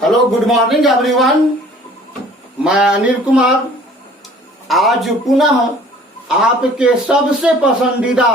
Hello, good morning everyone. मैं अनिल कुमार आज पुनः आपके सबसे पसंदीदा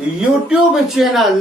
YouTube channel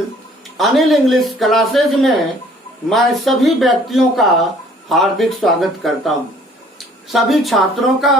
Anil English classes में मैं सभी व्यक्तियों का हार्दिक स्वागत करता हूं। सभी छात्रों का,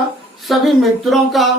सभी मित्रों का,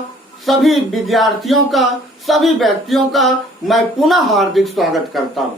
सभी विद्यार्थियों का, सभी व्यक्तियों का मैं पुनः हार्दिक स्वागत करता हूं।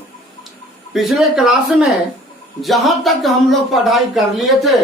पिछले क्लास में जहां तक हम लोग पढ़ाई कर लिए थे,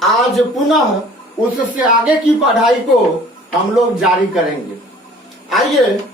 आज पुनः उससे आगे की पढ़ाई को हम लोग जारी करेंगे। आइए,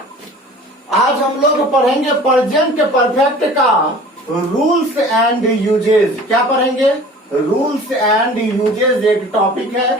आज हम लोग पढ़ेंगे प्रेजेंट परफेक्ट का रूल्स एंड यूजेज। क्या पढ़ेंगे? रूल्स एंड यूजेज एक टॉपिक है।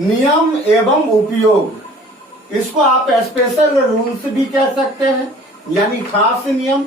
नियम एवं उपयोग, इसको आप स्पेशल रूल्स भी कह सकते हैं, यानी खास नियम,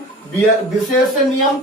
विशेष नियम।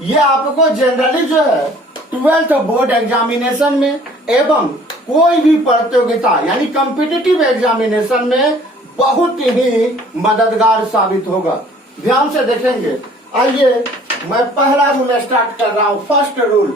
ये आपको जनरली जो है 12th बोर्ड एग्जामिनेशन में एवं कोई भी प्रतियोगिता यानी कॉम्पिटिटिव एग्जामिनेशन में बहुत ही मददगार साबित होगा। ध्यान से देखेंगे। आइए, मैं पहला रूल स्टार्ट कर रहा हूं। First rule,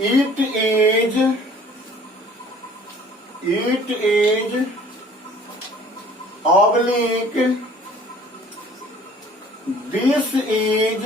it is oblique this is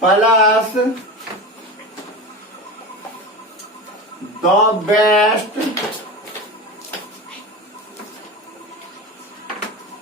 plus the best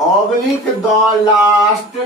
oblique the last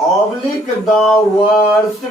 oblique the worst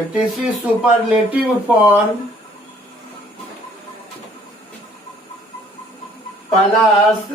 etc superlative form plus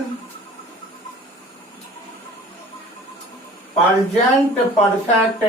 present perfect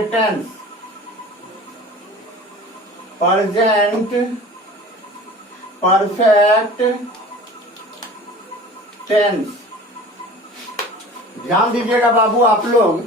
tense. ध्यान दीजिएगा बाबू, आप लोग।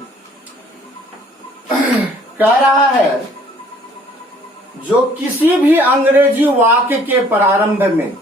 कह रहा है जो किसी भी अंग्रेजी वाक्य के प्रारंभ में,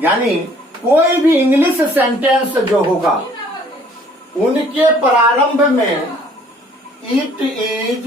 यानी कोई भी इंग्लिश सेंटेंस जो होगा उनके प्रारंभ में it is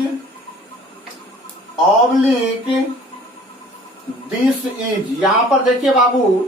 oblique this is. यहां पर देखिए बाबू,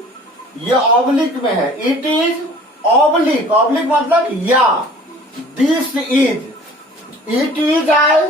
ये ऑब्लिक में है। इट इज ऑब्लिक, ऑब्लिक मतलब या। दिस इज, इट इज आए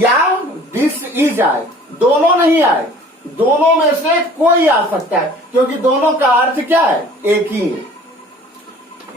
या दिस इज आए, दोनों नहीं आए। दोनों में से कोई आ सकता है, क्योंकि दोनों का अर्थ क्या है? एक ही है।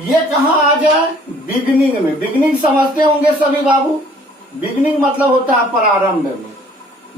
ये कहाँ आ जाए? बिगनिंग में। बिगनिंग समझते होंगे सभी बाबू। बिगनिंग मतलब होता है प्रारंभ में।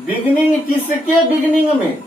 बिगनिंग किसके बिगनिंग में?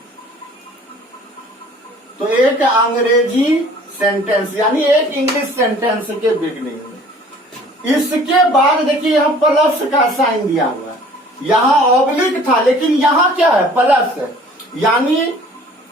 तो एक अंग्रेजी सेंटेंस यानी एक इंग्लिश सेंटेंस के बिगनिंग में। इसके बाद देखिए यहाँ प्लस का साइन दिया हुआ है। यहाँ ऑब्लिक था, लेकिन यहाँ क्या है? प्लस है। यानी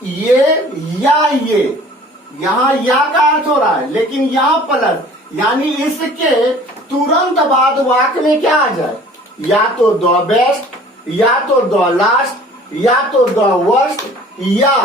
ये या ये, यहाँ या का अर्थ हो रहा है, लेकिन यहाँ प्लस, यानी इसके तुरंत बाद वाक्य में क्या आ जाए? या तो द बेस्ट, या तो द लास्ट, या तो द वर्स्ट, या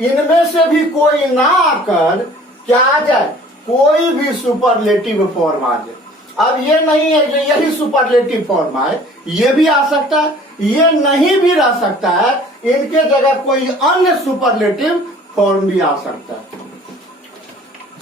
इनमें से भी कोई ना आकर क्या आ जाए? कोई भी सुपरलेटिव फॉर्म आ जाए। अब ये नहीं है कि यही सुपरलेटिव फॉर्म आए, ये भी आ सकता है, ये नहीं भी रह सकता है। इनके जगह कोई अन्य सुपरलेटिव फॉर्म भी आ सकता है।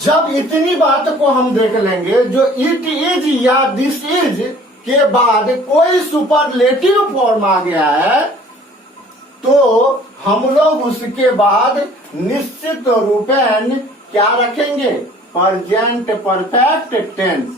जब इतनी बात को हम देख लेंगे, जो इट इज या दिस इज के बाद कोई सुपरलेटिव फॉर्म आ गया है, तो हम लोग उसके बाद निश्चित रूपेण क्या रखेंगे? Present perfect tense.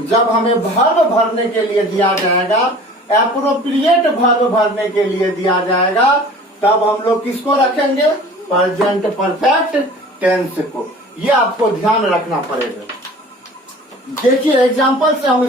जब हमें वर्ब भरने के लिए दिया जाएगा, एप्रोप्रिएट वर्ब भरने के लिए दिया जाएगा, तब हम लोग किसको रखेंगे? प्रेजेंट परफेक्ट टेंस को। ये आपको ध्यान रखना पड़ेगा। देखिए एग्जाम्पल से हम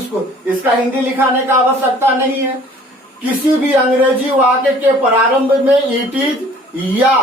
इसका हिंदी लिखाने का आवश्यकता नहीं है। किसी भी अंग्रेजी वाक्य के प्रारंभ में इट इज या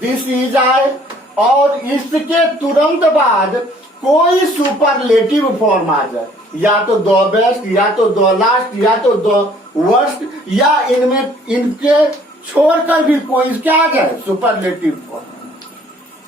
दिस इज आए और इसके तुरंत बाद कोई सुपरलेटिव फॉर्म आ जाए, या तो द बेस्ट, या तो द लास्ट, या तो द वर्स्ट, या इनमें इनके छोड़कर भी कोई क्या आ जाए सुपरलेटिव फॉर्म,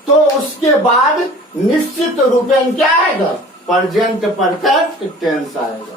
तो उसके बाद निश्चित रूपेण क्या आएगा, प्रेजेंट परफेक्ट टेंस आएगा।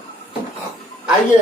आइए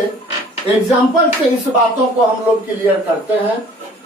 एग्जाम्पल से इस बातों को हम लोग क्लियर करते हैं।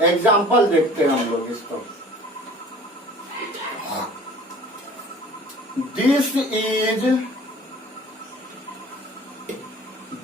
एग्जाम्पल देखते हैं हम लोग इसको। This is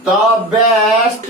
the best,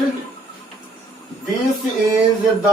this is the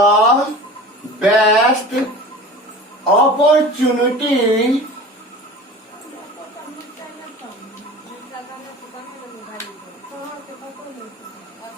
best opportunity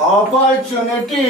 OPPORTUNITY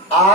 I ...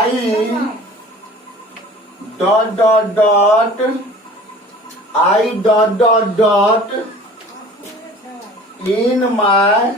in my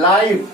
life.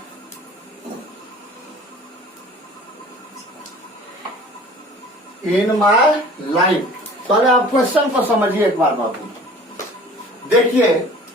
In my life. तो अगर आप क्वेश्चन को समझिए एक बार बाबू, देखिए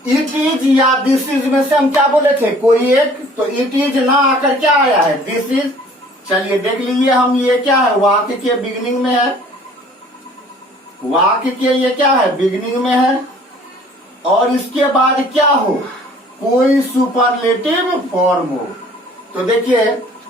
इट इज या दिस इज में से हम क्या बोले थे, कोई एक, तो इट इज ना आकर क्या आया है, दिस इज। चलिए देख लीजिए हम, ये क्या है, वाक्य के बिगिनिंग में है, वाक्य के ये क्या है, बिगिनिंग में है, और इसके बाद क्या हो, कोई सुपरलेटिव फॉर्म हो। तो देखिए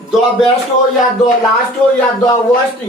द बेस्ट हो या द लास्ट हो या द वर्स्ट,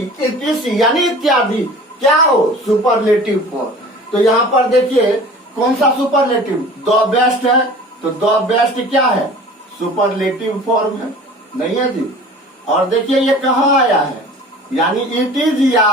यानी इत्यादि क्या हो, सुपरलेटिव फॉर्म। तो यहाँ पर देखिए कौन सा सुपरलेटिव, द बेस्ट है, तो द बेस्ट क्या है, सुपरलेटिव फॉर्म है, नहीं है जी। और देखिए ये कहाँ आया है, यानी इट इज या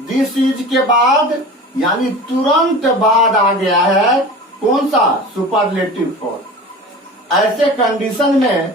दिस इज के बाद, यानी तुरंत बाद आ गया है कौन सा, सुपरलेटिव फॉर्म। ऐसे कंडीशन में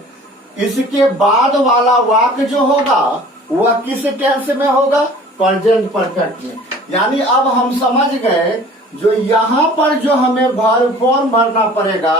इसके बाद वाला वाक्य जो होगा वह किस टेंस में होगा, प्रेजेंट परफेक्ट में। यानी अब हम समझ गए, जो यहाँ पर जो हमें वर्ब फॉर्म भरना पड़ेगा,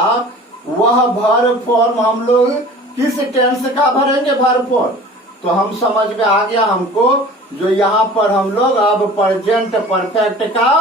वह वर्ब फॉर्म हम लोग किस टेंस का भरेंगे, वर्ब फॉर्म। तो हम समझ में आ गया हमको, जो यहाँ पर हम लोग अब प्रेजेंट परफेक्ट का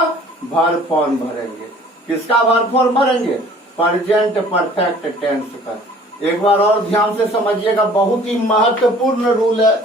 वर्ब फॉर्म भरेंगे। किसका वर्ब फॉर्म भरेंगे, प्रेजेंट परफेक्ट टेंस का। एक बार और ध्यान से समझिएगा, बहुत ही महत्वपूर्ण रूल है।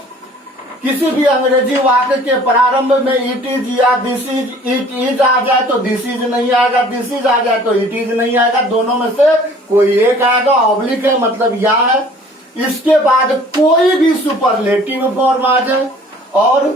किसी भी अंग्रेजी वाक्य के प्रारंभ में इट इज या दिस इज, इट इज आ जाए तो दिस इज नहीं आएगा, दिस इज आ जाए तो इट इज नहीं आएगा, दोनों में से कोई एक आएगा, ऑब्लिक है मतलब या है। इसके बाद कोई भी सुपरलेटिव फॉर्म आ जाए, और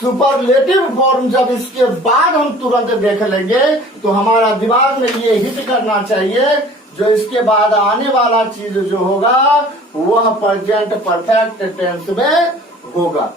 सुपरलेटिव फॉर्म जब इसके बाद हम तुरंत देख लेंगे तो हमारा दिमाग में ये हिट करना चाहिए, जो इसके बाद आने वाला चीज जो होगा वह प्रेजेंट परफेक्ट टेंस में होगा।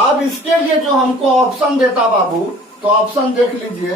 अब इसके लिए जो हमको ऑप्शन देता बाबू, तो ऑप्शन देख लीजिए।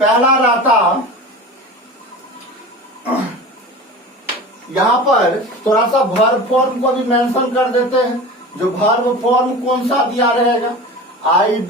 पहला रहता, यहाँ पर थोड़ा सा वर्ब फॉर्म को भी मेंशन कर देते हैं। जो वर्ब फॉर्म कौन सा दिया रहेगा, I ...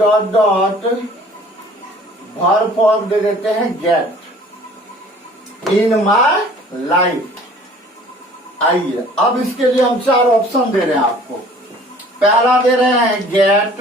वर्ब फॉर्म दे देते हैं गेट इन माई लाइफ। आइए अब इसके लिए हम 4 ऑप्शन दे रहे हैं आपको। पहला दे रहे हैं गेट,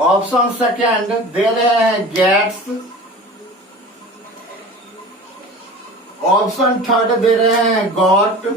ऑप्शन सेकेंड दे रहे हैं गेट्स, ऑप्शन थर्ड दे रहे हैं गॉट,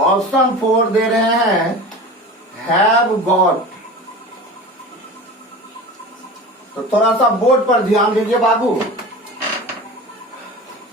ऑप्शन 4 दे रहे हैं हैव गॉट। तो थोड़ा सा बोर्ड पर ध्यान दीजिए बाबू।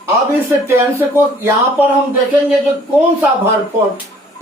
अब इस टेंस को यहाँ पर हम देखेंगे जो कौन सा वर्ब फॉर्म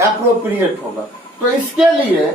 एप्रोप्रिएट होगा। तो इसके लिए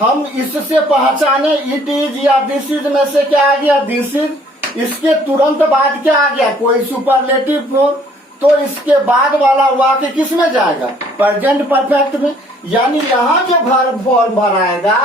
हम इससे पहचाने इट इज या दिस इज में से क्या आ गया, दिस इज। इसके तुरंत बाद क्या आ गया, कोई सुपरलेटिव फॉर्म। तो इसके बाद वाला वाक्य किस में जाएगा, प्रेजेंट परफेक्ट में। यानी यहाँ जो वर्ब फॉर्म भराएगा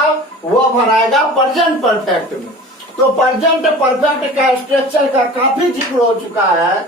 वो भराएगा प्रेजेंट परफेक्ट में। तो प्रेजेंट परफेक्ट का स्ट्रक्चर का काफी जिक्र हो चुका है।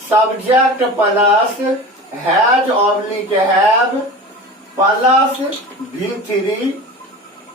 Subject plus has oblique have plus V3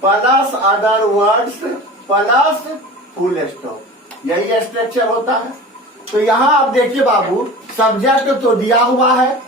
plus other words plus full stop, यही स्ट्रक्चर होता है। तो यहाँ आप देखिए बाबू, सब्जेक्ट तो दिया हुआ है,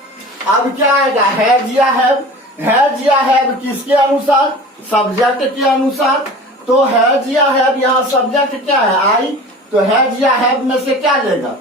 अब क्या आएगा, हैज या हैव। हैज या हैव किसके अनुसार, सब्जेक्ट के अनुसार। तो हैज या हैव, यहाँ सब्जेक्ट क्या है, आई, तो हैज या हैव में से क्या लेगा,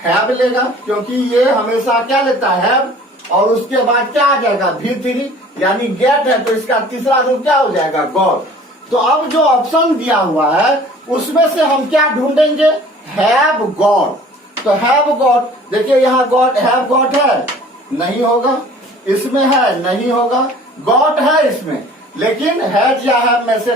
हैव लेगा, क्योंकि ये हमेशा क्या लेता है, हैव, और उसके बाद क्या आ जाएगा, V3 यानी गेट है, तो इसका तीसरा रूप क्या हो जाएगा, गॉट। तो अब जो ऑप्शन दिया हुआ है उसमें से हम क्या ढूंढेंगे, हैव गॉट। तो हैव गॉट, देखिए यहाँ गॉट, हैव गॉट है, नहीं होगा, इसमें है, नहीं होगा, गॉट है इसमें, लेकिन हैज या हैव में से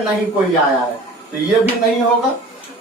नहीं कोई आया है, तो ये भी नहीं होगा।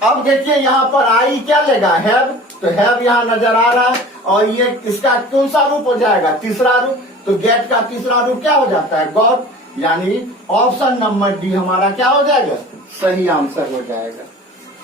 अब देखिए यहाँ पर आई क्या लेगा, हैव, तो हैव यहाँ नजर आ रहा है, और ये इसका कौन सा रूप हो जाएगा, तीसरा रूप, तो गेट का तीसरा रूप क्या हो जाता है, गॉट, यानी ऑप्शन नंबर डी हमारा क्या हो जाएगा, सही आंसर हो जाएगा।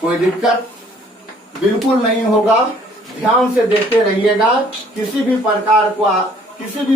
कोई दिक्कत बिल्कुल नहीं होगा, ध्यान से देखते रहिएगा, किसी भी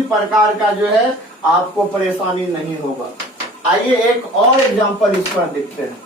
प्रकार का जो है आपको परेशानी नहीं होगा। आइए एक और एग्जांपल इस पर देखते हैं।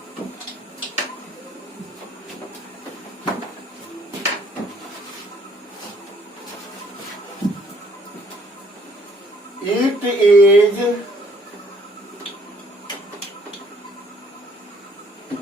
It is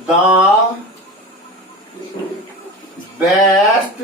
the best,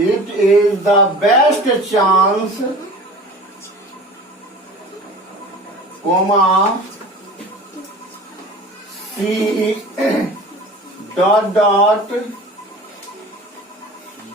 it is the best chance, comma, she dot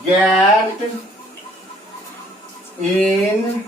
get in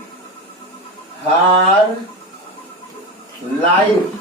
her life।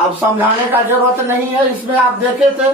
अब समझाने का जरूरत नहीं है, इसमें आप देखे थे,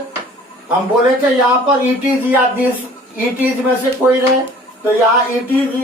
हम बोले थे यहाँ पर इट इज या दिस, इट इज में से कोई रहे, तो यहाँ इट इज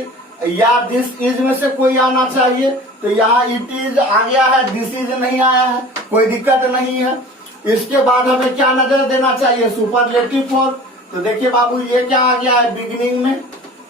या दिस इज में से कोई आना चाहिए, तो यहाँ इट इज आ गया है, दिस इज नहीं आया है, कोई दिक्कत नहीं है। इसके बाद हमें क्या नजर देना चाहिए, सुपरलेटिव फॉर्म। तो देखिए बाबू, ये क्या आ गया है, बिगिनिंग में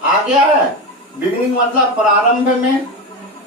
आ गया है, बिगिनिंग मतलब प्रारंभ में,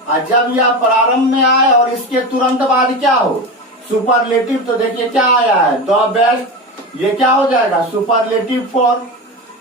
और जब यह प्रारंभ में आए और इसके तुरंत बाद क्या हो, सुपरलेटिव, तो देखिए क्या आया है, द बेस्ट, ये क्या हो जाएगा, सुपरलेटिव फॉर्म।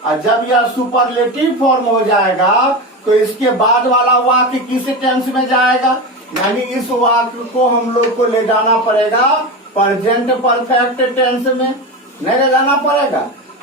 और जब यह सुपरलेटिव फॉर्म हो जाएगा तो इसके बाद वाला वाक्य किस टेंस में जाएगा, यानी इस वाक्य को हम लोग को ले जाना पड़ेगा प्रेजेंट परफेक्ट टेंस में, नहीं ले जाना पड़ेगा।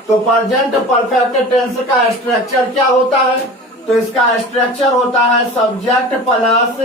तो प्रेजेंट परफेक्ट टेंस का स्ट्रक्चर क्या होता है, तो इसका स्ट्रक्चर होता है subject plus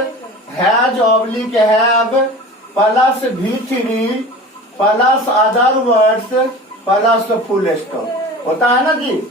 has oblique have plus V3 plus other words plus full stop, होता है ना जी।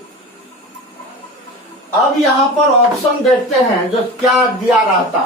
अब यहाँ पर ऑप्शन देखते हैं जो क्या दिया रहता,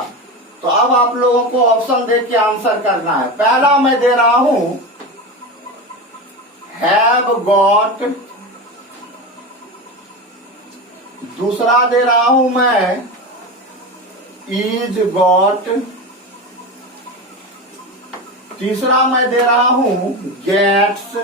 तो अब आप लोगों को ऑप्शन देख के आंसर करना है। पहला मैं दे रहा हूं हैव गॉट, दूसरा दे रहा हूं मैं इज गॉट, तीसरा मैं दे रहा हूं गेट्स,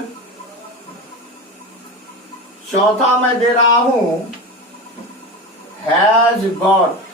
चौथा मैं दे रहा हूं हैज गॉट।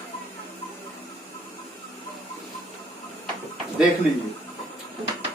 देख लीजिए,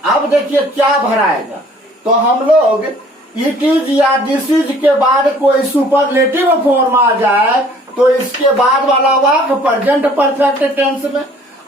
अब देखिए क्या भराएगा, तो हम लोग इट इज या दिस इज के बाद कोई सुपरलेटिव फॉर्म आ जाए तो इसके बाद वाला वाक्य प्रेजेंट परफेक्ट टेंस में।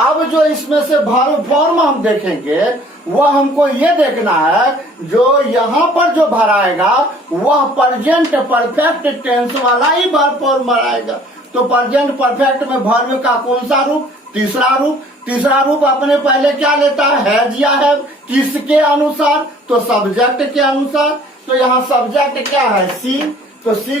अब जो इसमें से वर्ब फॉर्म हम देखेंगे वह हमको ये देखना है जो यहाँ पर जो भराएगा वह प्रेजेंट परफेक्ट टेंस वाला ही वर्ब फॉर्म भराएगा। तो प्रेजेंट परफेक्ट में वर्ब का कौन सा रूप, तीसरा रूप। तीसरा रूप अपने पहले क्या लेता है, हैज या हैव, किसके अनुसार, तो सब्जेक्ट के अनुसार। तो यहाँ सब्जेक्ट क्या है, सी, तो सी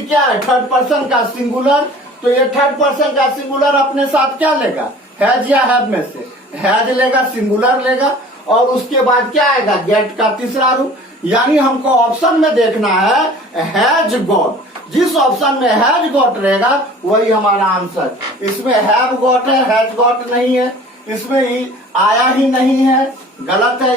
क्या है, थर्ड पर्सन का सिंगुलर, तो ये थर्ड पर्सन का सिंगुलर अपने साथ क्या लेगा, हैज या हैव में से हैज लेगा, सिंगुलर लेगा, और उसके बाद क्या आएगा, गेट का तीसरा रूप। यानी हमको ऑप्शन में देखना है हैज गॉट, जिस ऑप्शन में हैज गॉट रहेगा वही हमारा आंसर। इसमें हैव गॉट है, हैज गॉट नहीं है, इसमें ही आया ही नहीं है, गलत है।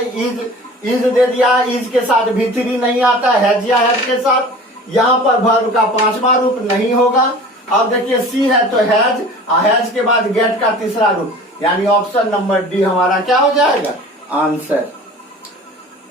इज दे दिया, इज के साथ V3 नहीं आता, हैज या हैव के साथ, यहाँ पर वर्ब का 5वां रूप नहीं होगा। अब देखिए सी है तो हैज, हैज के बाद गेट का तीसरा रूप, यानी ऑप्शन नंबर डी हमारा क्या हो जाएगा आंसर।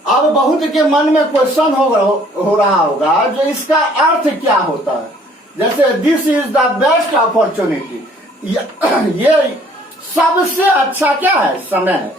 अब बहुत के मन में क्वेश्चन हो रहा होगा जो इसका अर्थ क्या होता है। जैसे this is the best opportunity, ये सबसे अच्छा क्या है, समय है।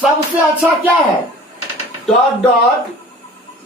सबसे अच्छा क्या है, डॉट डॉट,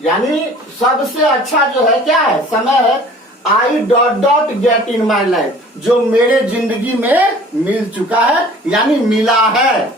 यानी सबसे अच्छा जो है क्या है, समय है। आई dot dot get in my life, जो मेरे जिंदगी में मिल चुका है, यानी मिला है,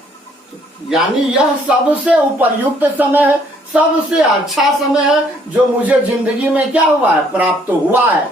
यानी यह सबसे उपयुक्त समय है, सबसे अच्छा समय है जो मुझे जिंदगी में क्या हुआ है, प्राप्त हुआ है।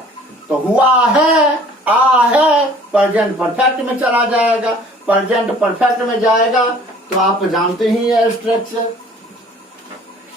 तो हुआ है, आ है, प्रेजेंट परफेक्ट में चला जाएगा। प्रेजेंट परफेक्ट में जाएगा तो आप जानते ही है स्ट्रक्चर।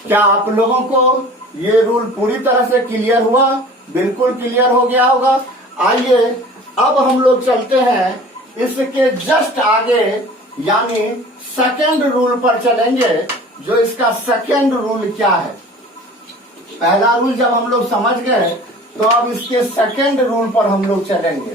क्या आप लोगों को ये रूल पूरी तरह से क्लियर हुआ? बिल्कुल क्लियर हो गया होगा। आइए अब हम लोग चलते हैं इसके जस्ट आगे, यानी सेकेंड रूल पर चलेंगे। जो इसका सेकेंड रूल क्या है, पहला रूल जब हम लोग समझ गए तो अब इसके सेकेंड रूल पर हम लोग चलेंगे।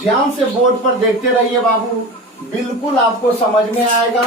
ध्यान से बोर्ड पर देखते रहिए बाबू, बिल्कुल आपको समझ में आएगा,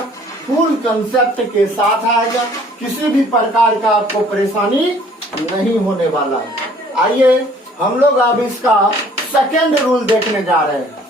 फुल कंसेप्ट के साथ आएगा, किसी भी प्रकार का आपको परेशानी नहीं होने वाला है। आइए हम लोग अब इसका सेकेंड रूल देखने जा रहे हैं।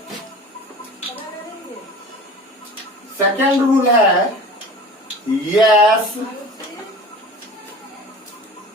सेकेंड रूल है yes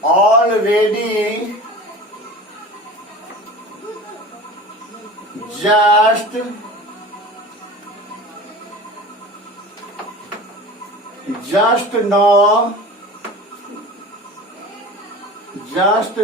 already just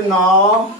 now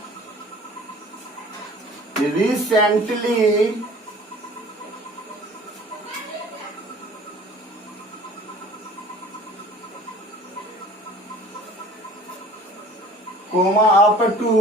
recently comma up to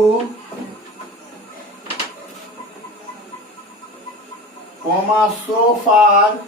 comma so far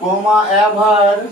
comma ever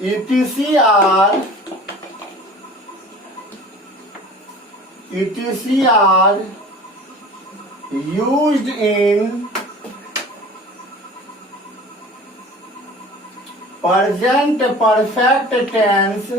etc are used in present perfect tense,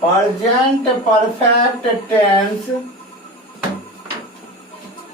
present perfect tense,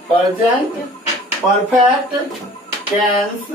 present perfect tense,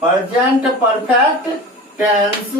present perfect tense,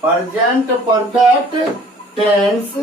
present perfect tense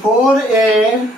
for a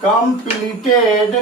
completed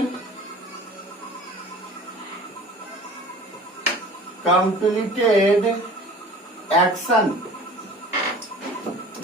action।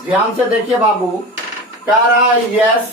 ध्यान से देखिए बाबू, कह रहा है yes,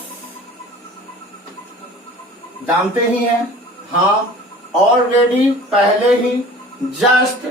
जानते ही हैं, हाँ, already पहले ही, जस्ट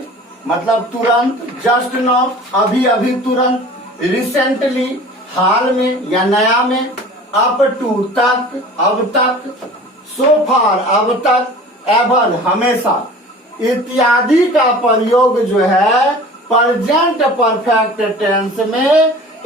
मतलब तुरंत, जस्ट नाउ अभी अभी तुरंत, रिसेंटली हाल में या नया में, अप टू तक अब तक, सो फार अब तक, एवर हमेशा इत्यादि का प्रयोग जो है प्रेजेंट परफेक्ट टेंस में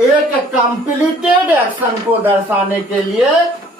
एक कंप्लीटेड एक्शन को दर्शाने के लिए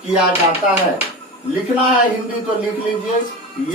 किया जाता है। लिखना है हिंदी तो लिख लीजिए,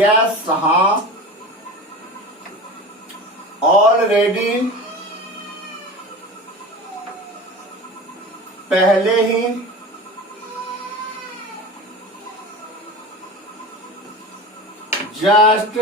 यस हाँ, ऑलरेडी पहले ही, जस्ट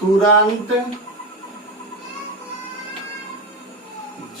तुरंत,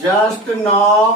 जस्ट नाउ,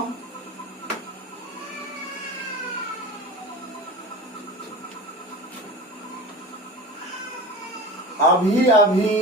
अभी अभी,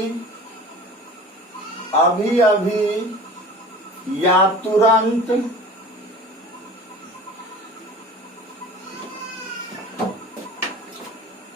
अभी अभी या तुरंत,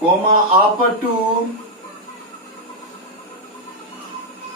कोमा अप टू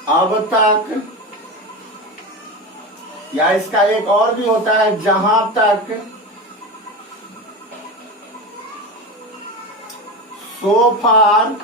अब तक, या इसका एक और भी होता है जहां तक सो फार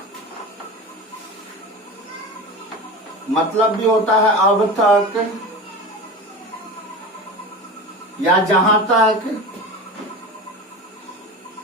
मतलब भी होता है अब तक या जहां तक,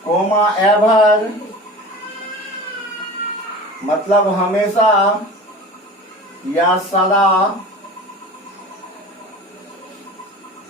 कोमा एवर मतलब हमेशा या सदा,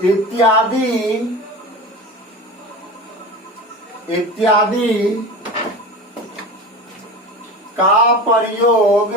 इत्यादि इत्यादि का प्रयोग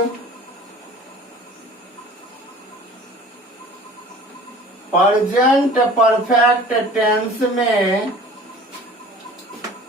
प्रेजेंट परफेक्ट टेंस में,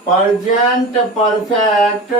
प्रेजेंट परफेक्ट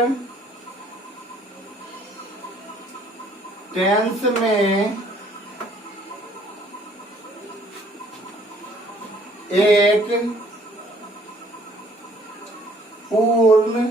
टेंस में एक पूर्ण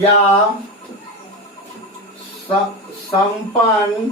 या संपन्न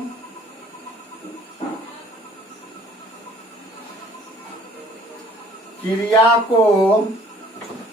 क्रिया को,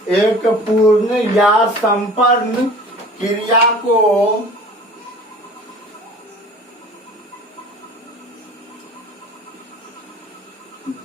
एक पूर्ण या संपन्न क्रिया को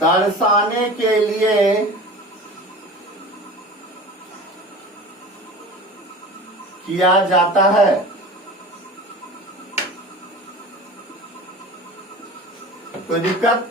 दर्शाने के लिए किया जाता है। कोई दिक्कत?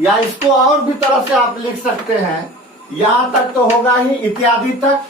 या इसको और भी तरह से आप लिख सकते हैं, यहां तक तो होगा ही, इत्यादि तक,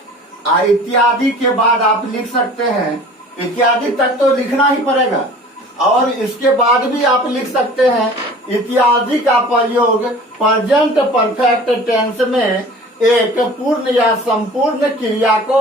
इत्यादि के बाद आप लिख सकते हैं, इत्यादि तक तो लिखना ही पड़ेगा, और इसके बाद भी आप लिख सकते हैं इत्यादि का प्रयोग प्रेजेंट परफेक्ट टेंस में एक पूर्ण या संपूर्ण क्रिया को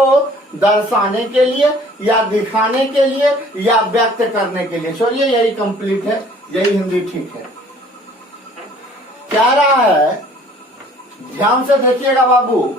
दर्शाने के लिए या दिखाने के लिए या व्यक्त करने के लिए। चलिए यही कंप्लीट है, यही हिंदी ठीक है। क्या रहा है, ध्यान से देखिएगा बाबू,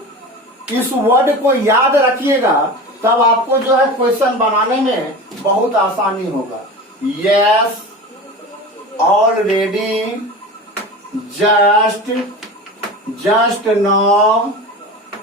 इस वर्ड को याद रखिएगा, तब आपको जो है क्वेश्चन बनाने में बहुत आसानी होगा। Yes, already, just, just now,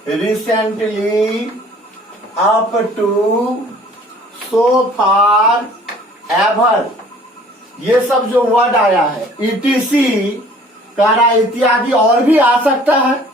recently, up to, so far, ever, ये सब जो वर्ड आया है, ईटीसी कह रहा, इत्यादि और भी आ सकता है,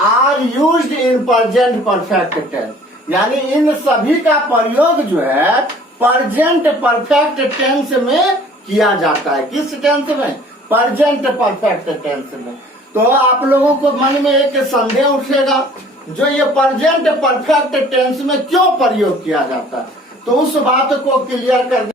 are used in present perfect tense, यानी इन सभी का प्रयोग जो है प्रेजेंट परफेक्ट टेंस में किया जाता है। किस टेंस में? प्रेजेंट परफेक्ट टेंस में। तो आप लोगों को मन में एक संदेह उठेगा, जो ये प्रेजेंट परफेक्ट टेंस में क्यों प्रयोग किया जाता है, तो उस बात को क्लियर कर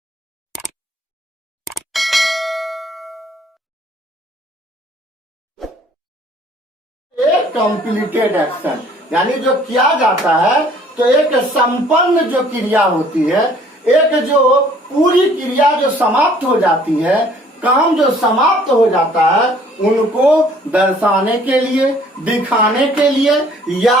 कंप्लीटेड एक्शन, यानी जो किया जाता है, तो एक संपन्न जो क्रिया होती है, एक जो पूरी क्रिया जो समाप्त हो जाती है, काम जो समाप्त हो जाता है, उनको दर्शाने के लिए, दिखाने के लिए या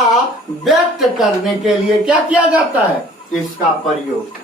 व्यक्त करने के लिए क्या किया जाता है, इसका प्रयोग।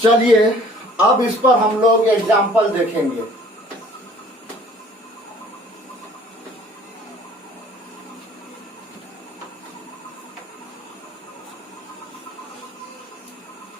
चलिए अब इस पर हम लोग एग्जाम्पल देखेंगे।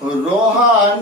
Rohan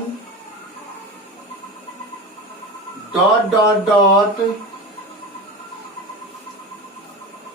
dot dot dot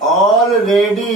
already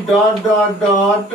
dot dot dot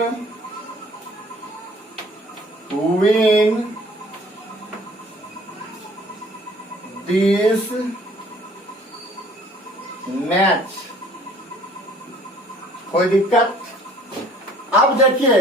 win this match. कोई दिक्कत? अब देखिए,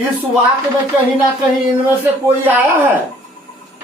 इस वाक्य में कहीं ना कहीं इनमें से कोई आया है,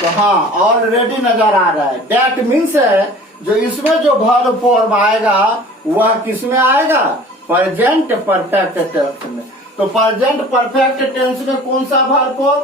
तो हाँ, ऑलरेडी नजर आ रहा है। दैट मीन्स है, जो इसमें जो वर्ब फॉर्म आएगा वह किस में आएगा? प्रेजेंट परफेक्ट टेंस में। तो प्रेजेंट परफेक्ट टेंस में कौन सा verb form?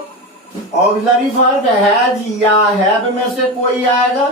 Auxiliary verb has या हैव में से कोई आएगा।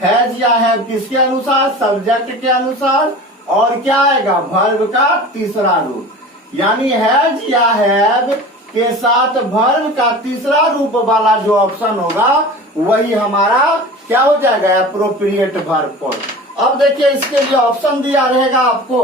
हैज या हैव किसके अनुसार? सब्जेक्ट के अनुसार। और क्या आएगा? वर्ब का तीसरा रूप, यानी हैज या हैव के साथ वर्ब का तीसरा रूप वाला जो ऑप्शन होगा वही हमारा क्या हो जाएगा? Appropriate verb form. अब देखिए, इसके लिए ऑप्शन दिया रहेगा आपको,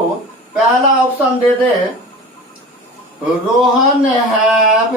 पहला option they they Rohan have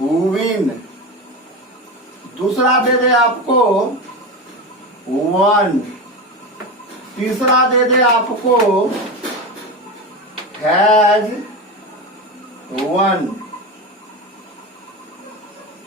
win, दूसरा दे दे आपको वन, तीसरा दे दे आपको हैज वन,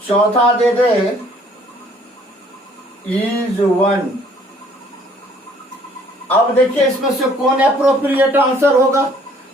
चौथा दे दे इज वन। अब देखिए इसमें से कौन एप्रोप्रिएट आंसर होगा,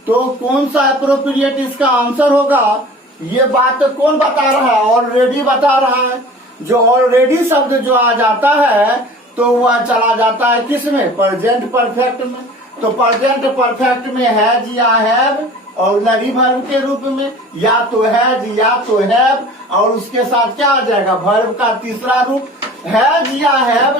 तो कौन सा एप्रोप्रिएट इसका आंसर होगा ये बात कौन बता रहा है, ऑलरेडी बता रहा है। जो ऑलरेडी शब्द जो आ जाता है तो वह चला जाता है किसमें, प्रेजेंट परफेक्ट में। तो प्रेजेंट परफेक्ट में हैज या हैव ऑक्सिलरी वर्ब के रूप में, या तो हैज या तो हैव, और उसके साथ क्या आ जाएगा वर्ब का तीसरा रूप। हैज या हैव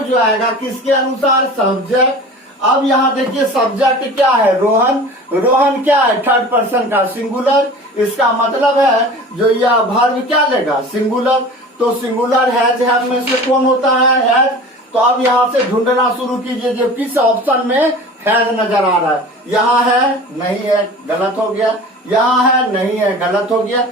जो आएगा किसके अनुसार, सब्जेक्ट। अब यहाँ देखिए सब्जेक्ट क्या है, रोहन। रोहन क्या है, थर्ड पर्सन का सिंगुलर, इसका मतलब है जो यह वर्ब क्या लेगा, सिंगुलर। तो सिंगुलर हैज हैव में से कौन होता है, हैज। तो अब यहाँ से ढूंढना शुरू कीजिए जो किस ऑप्शन में हैज नजर आ रहा है। यहाँ है, नहीं है, गलत हो गया। यहाँ है, नहीं है, गलत हो गया।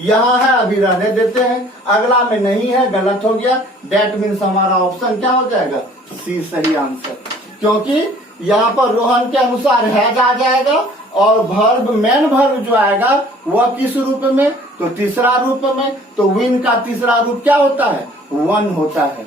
यहाँ है, अभी रहने देते हैं। अगला में नहीं है, गलत हो गया। डेट मीन्स हमारा ऑप्शन क्या हो जाएगा, सी सही आंसर। क्योंकि यहाँ पर रोहन के अनुसार हैज आ जाएगा और वर्ब मेन वर्ब जो आएगा वह किस रूप में, तो तीसरा रूप में। तो विन का तीसरा रूप क्या होता है, वन होता है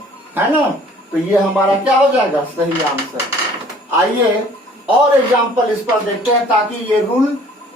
ना। तो ये हमारा क्या हो जाएगा, सही आंसर। आइए और एग्जाम्पल इस पर देखते हैं ताकि ये रूल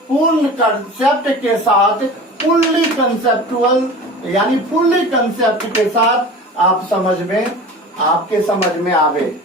पूर्ण कंसेप्ट के साथ, फुल्ली कंसेप्टुअल यानी फुल्ली कंसेप्ट के साथ आपके समझ में आवे।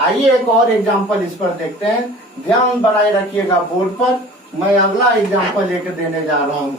आइए एक और एग्जाम्पल इस पर देखते हैं। ध्यान बनाए रखिएगा बोर्ड पर, मैं अगला एग्जाम्पल एक देने जा रहा हूं।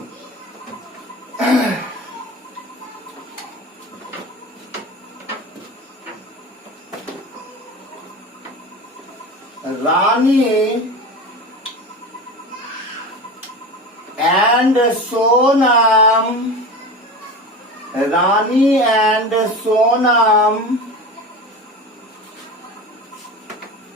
Rani and Sonam, Rani and Sonam,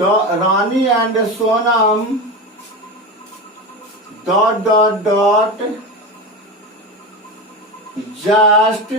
Rani and Sonam dot dot dot just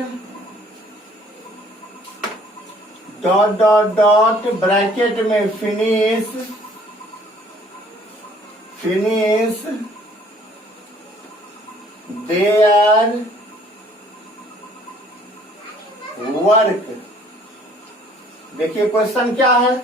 dot dot dot bracket में फिनिश देयर वर्क। देखिए क्वेश्चन क्या है,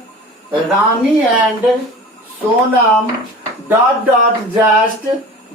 Rani and Sonam dot dot just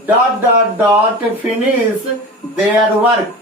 dot dot dot finish their work.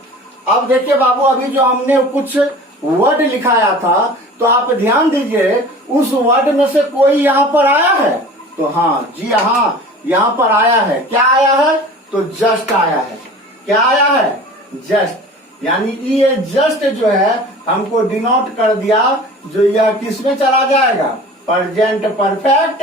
अब देखिए बाबू अभी जो हमने कुछ वर्ड लिखाया था तो आप ध्यान दीजिए उस वर्ड में से कोई यहाँ पर आया है, तो हाँ जी हाँ यहाँ पर आया है। क्या आया है, तो जस्ट आया है। क्या आया है, जस्ट। यानी ये जस्ट जो है हमको डिनोट कर दिया जो यह किस में चला जाएगा, प्रेजेंट परफेक्ट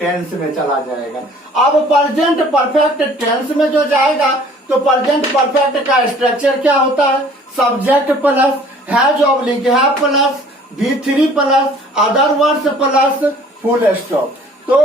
टेंस में चला जाएगा। अब प्रेजेंट परफेक्ट टेंस में जो जाएगा तो प्रेजेंट परफेक्ट का स्ट्रक्चर क्या होता है, subject plus has oblique have plus V3 plus other words plus full stop. तो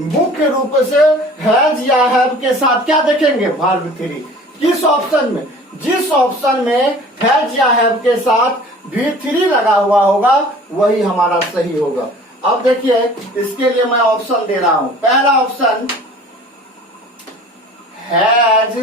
मुख्य रूप से हैज या हैव के साथ क्या देखेंगे, वर्ब 3। किस ऑप्शन में, जिस ऑप्शन में हैज या हैव के साथ V3 लगा हुआ होगा वही हमारा सही होगा। अब देखिए इसके लिए मैं ऑप्शन दे रहा हूं। पहला option has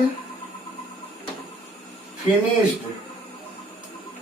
finished,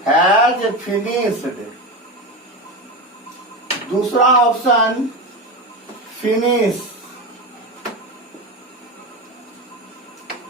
has finished. दूसरा ऑप्शन फिनिश।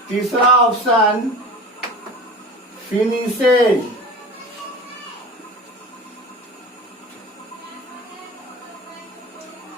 तीसरा ऑप्शन फिनिशेज।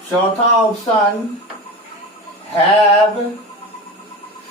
चौथा ऑप्शन हैव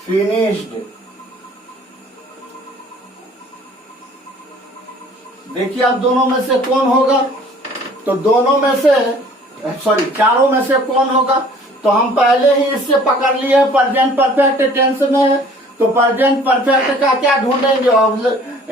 फिनिश्ड। देखिए अब दोनों में से कौन होगा, तो दोनों में से चारों में से कौन होगा, तो हम पहले ही इससे पकड़ लिए प्रेजेंट परफेक्ट टेंस में है। तो प्रेजेंट परफेक्ट का क्या ढूंढेंगे,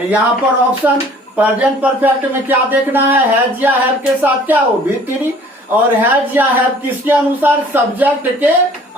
यहाँ पर ऑप्शन प्रेजेंट परफेक्ट में क्या देखना है, हैज या हैव के साथ क्या हो, V3। और हैज या हैव किसके अनुसार, सब्जेक्ट के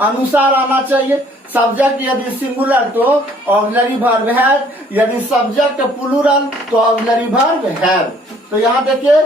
अनुसार आना चाहिए। सब्जेक्ट यदि सिंगुलर तो ऑक्सिलरी वर्ब हैज, यदि सब्जेक्ट प्लूरल तो ऑक्सिलरी वर्ब हैव। तो यहाँ देखिए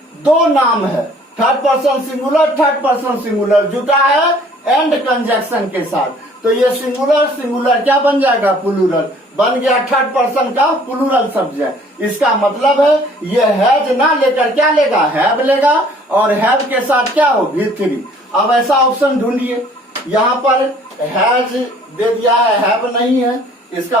दो नाम है, third person singular, third person singular जुटा है एंड कंजक्शन के साथ। तो ये सिंगुलर सिंगुलर क्या बन जाएगा, प्लूरल बन गया, थर्ड पर्सन का प्लूरल सब्जेक्ट। इसका मतलब है ये हैज ना लेकर क्या लेगा, हैव लेगा, और हैव के साथ क्या हो, V3। अब ऐसा ऑप्शन ढूंढिए, यहाँ पर हैज दे दिया है, हैव नहीं है, इसका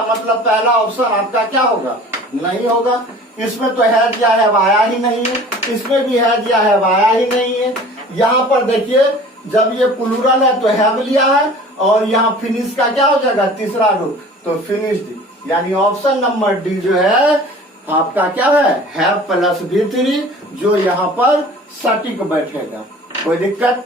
मतलब पहला ऑप्शन आपका क्या होगा, नहीं होगा। इसमें तो हैज या हैव आया ही नहीं है, इसमें भी हैज या हैव आया ही नहीं है। यहाँ पर देखिए जब ये प्लूरल है तो हैव लिया है, और यहाँ फिनिश का क्या हो जाएगा, तीसरा रूप, तो फिनिश्ड, यानी ऑप्शन नंबर डी जो है आपका क्या है, हैव प्लस V3, जो यहाँ पर सटीक बैठेगा। कोई दिक्कत,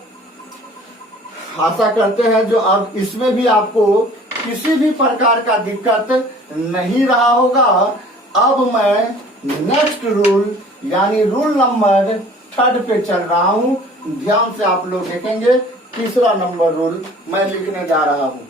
आशा करते हैं जो अब इसमें भी आपको किसी भी प्रकार का दिक्कत नहीं रहा होगा। अब मैं नेक्स्ट रूल यानी रूल नंबर 3 पे चल रहा हूँ। ध्यान से आप लोग देखेंगे, तीसरा नंबर रूल मैं लिखने जा रहा हूँ।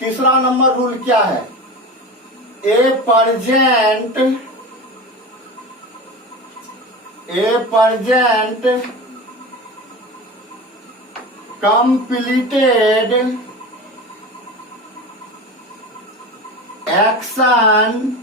तीसरा नंबर रूल क्या है, ए present completed action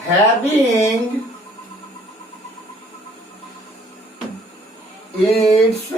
having its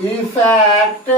effect,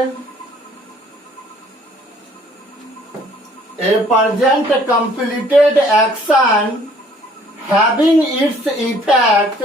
a present completed action having its effect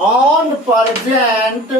on present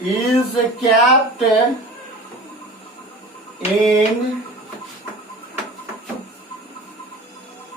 is kept in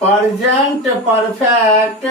present perfect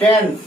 tense.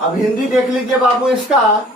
अब हिंदी देख लीजिए बाबू इसका,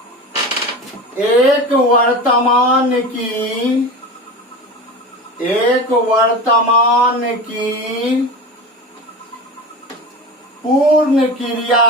एक वर्तमान की पूर्ण क्रिया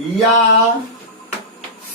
या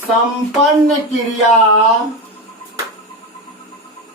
संपन्न क्रिया,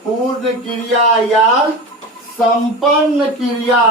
पूर्ण क्रिया या संपन्न क्रिया,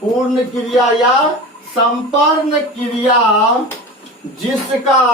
पूर्ण क्रिया या संपन्न क्रिया जिसका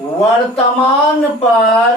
वर्तमान पर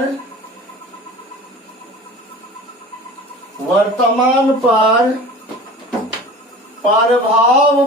प्रभाव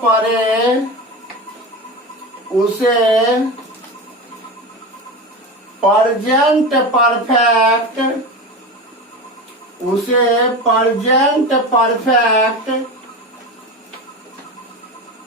पड़े उसे प्रेजेंट परफेक्ट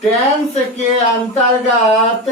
टेंस के अंतर्गत,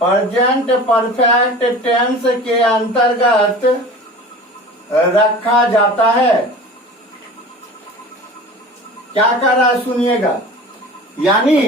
प्रेजेंट परफेक्ट टेंस के अंतर्गत रखा जाता है। क्या कर रहा है सुनिएगा, यानी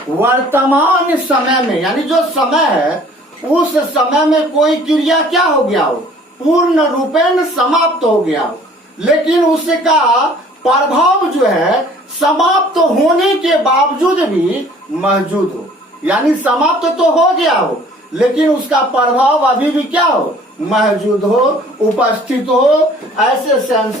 वर्तमान समय में, यानी जो समय है उस समय में कोई क्रिया क्या हो गया हो, पूर्ण रूपेण समाप्त हो गया हो, लेकिन उसका प्रभाव जो है समाप्त होने के बावजूद भी मौजूद हो, यानी समाप्त तो हो गया हो लेकिन उसका प्रभाव अभी भी क्या हो, मौजूद हो, उपस्थित हो। ऐसे सेंस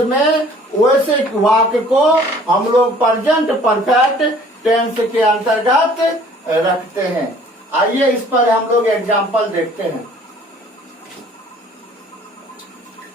में वैसे वाक्य को हम लोग प्रेजेंट परफेक्ट टेंस के अंतर्गत रखते हैं। आइए इस पर हम लोग एग्जाम्पल देखते हैं।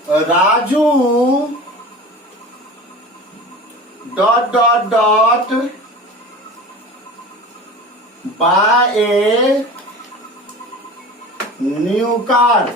Raju ... buy a new car,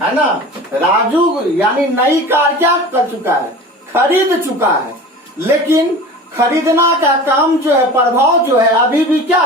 है ना। राजू यानी नई कार क्या कर चुका है, खरीद चुका है, लेकिन खरीदना का काम जो है, प्रभाव जो है अभी भी क्या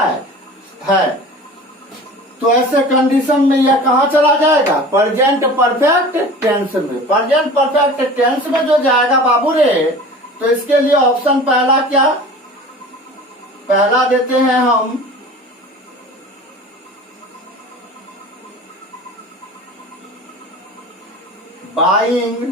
है। तो ऐसे कंडीशन में यह कहाँ चला जाएगा, प्रेजेंट परफेक्ट टेंस में। प्रेजेंट परफेक्ट टेंस में जो जाएगा बाबू रे, तो इसके लिए ऑप्शन पहला क्या, पहला देते हैं हम बाइंग,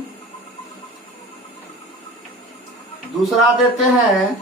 दूसरा देते हैं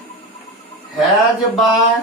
हैज बाय,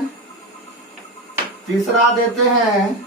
तीसरा देते हैं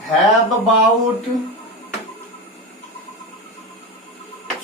हैव बाउट,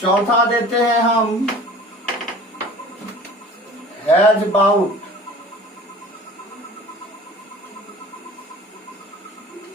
चौथा देते हैं हम हैज बाउट।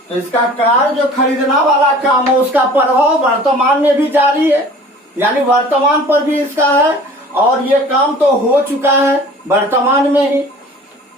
तो इसका कार्य जो खरीदना वाला काम है उसका प्रभाव वर्तमान में भी जारी है, यानी वर्तमान पर भी इसका है, और ये काम तो हो चुका है वर्तमान में ही।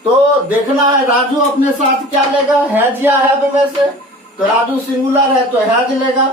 तो देखना है राजू अपने साथ क्या लेगा, हैज या हैव में से। तो राजू सिंगुलर है तो हैज लेगा,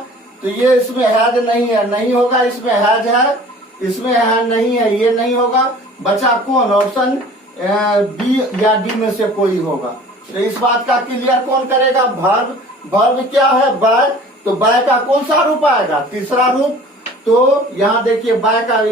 तो ये इसमें हैज नहीं है, नहीं होगा। इसमें हैज है, इसमें हैज नहीं है, ये नहीं होगा। बचा कौन, ऑप्शन बी या डी में से कोई होगा। तो इस बात का क्लियर कौन करेगा, वर्ब। वर्ब क्या है, बाय। तो बाय का कौन सा रूप आएगा, तीसरा रूप। तो यहाँ देखिए बाय का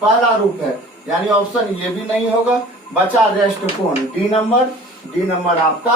पहला रूप है, यानी ऑप्शन ये भी नहीं होगा। बचा रेस्ट कौन, डी नंबर। डी नंबर आपका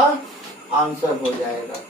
आंसर हो जाएगा।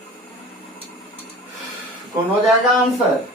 कौन हो जाएगा आंसर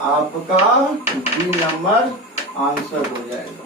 आपका, डी नंबर आंसर हो जाएगा।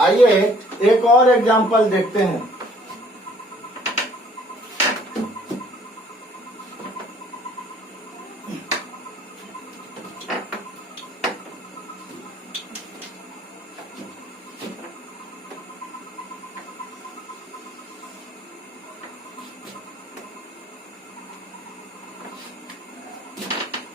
आइए एक और एग्जांपल देखते हैं।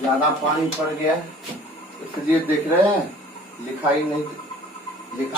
ज्यादा पानी पड़ गया इसलिए देख रहे हैं लिखा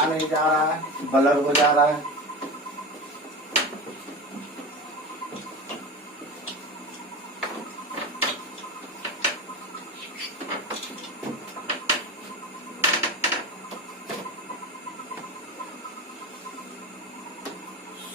नहीं जा रहा है, ब्लर हो जा रहा है।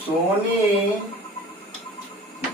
Soni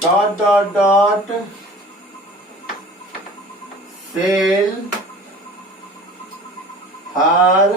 dot sell her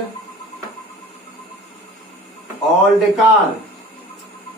old car,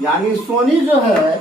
यानी सोनी जो है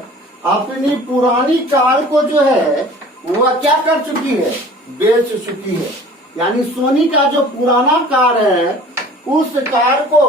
अपनी पुरानी कार को जो है वह क्या कर चुकी है, बेच चुकी है। यानी सोनी का जो पुराना कार है उस कार को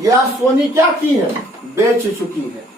यह सोनी क्या की है, बेच चुकी है।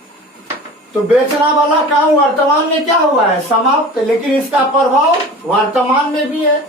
तो बेचना वाला काम वर्तमान में क्या हुआ है, समाप्त, लेकिन इसका प्रभाव वर्तमान में भी है।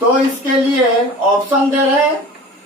तो इसके लिए ऑप्शन दे रहे हैं,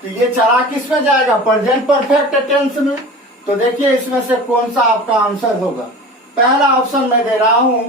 तो ये चला किस में जाएगा, प्रेजेंट परफेक्ट टेंस में। तो देखिए इसमें से कौन सा आपका आंसर होगा। पहला ऑप्शन मैं दे रहा हूं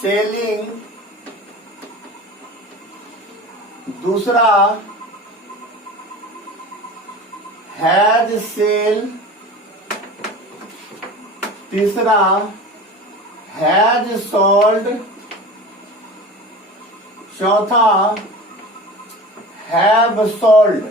सेलिंग, दूसरा हैज सेल, तीसरा हैज सोल्ड, चौथा हैव सोल्ड।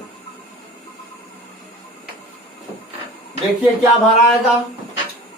देखिए क्या भराएगा।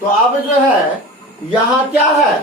तो अब जो है यहाँ क्या है,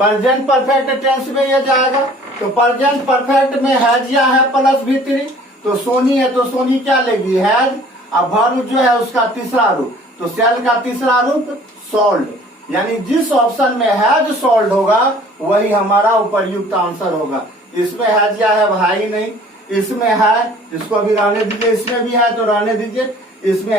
प्रेजेंट परफेक्ट टेंस में ये जाएगा। तो प्रेजेंट परफेक्ट में हैज या है प्लस भी3, तो सोनी है तो सोनी क्या लेगी, हैज। अब वर्ब जो है उसका तीसरा रूप, तो सेल का तीसरा रूप सोल्ड, यानी जिस ऑप्शन में हैज सोल्ड होगा वही हमारा उपयुक्त आंसर होगा। इसमें हैज या है भाई नहीं, इसमें है, इसको भी रहने दीजिए, इसमें भी है तो रहने दीजिए, इसमें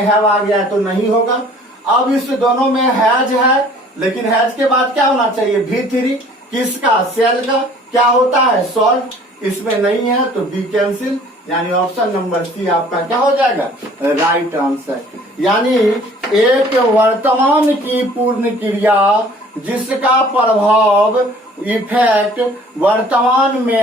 हैव आ गया है तो नहीं होगा। अब इस दोनों में हैज है, लेकिन हैज के बाद क्या होना चाहिए, भी3, किसका, सेल का। क्या होता है, सोल्ड, इसमें नहीं है तो बी कैंसिल, यानी ऑप्शन नंबर सी आपका क्या हो जाएगा, राइट आंसर। यानी एक वर्तमान की पूर्ण क्रिया जिसका प्रभाव, इफेक्ट वर्तमान में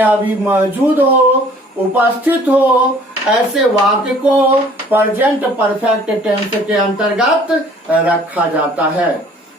अभी मौजूद हो, उपस्थित हो, ऐसे वाक्य को प्रेजेंट परफेक्ट टेंस के अंतर्गत रखा जाता है।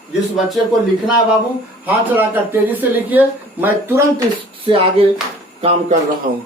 जिस बच्चे को लिखना है बाबू हाथ चलाकर तेजी से लिखिए, मैं तुरंत इससे आगे काम कर रहा हूं।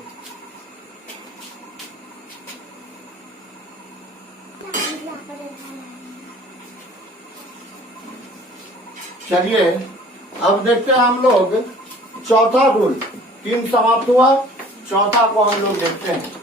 चलिए अब देखते हैं हम लोग चौथा रूल। 3 समाप्त हुआ, चौथा को हम लोग देखते हैं।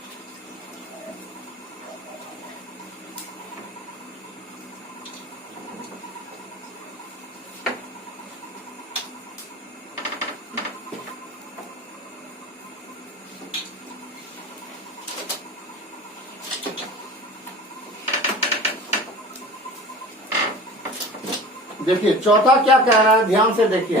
देखिए चौथा क्या कह रहा है, ध्यान से देखिए।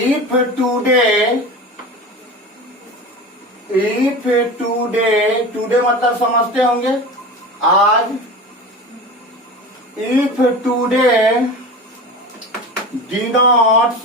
इफ टुडे मतलब समझते होंगे आज। If today denotes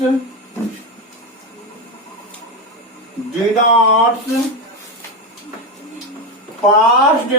past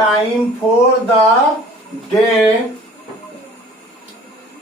time for the day,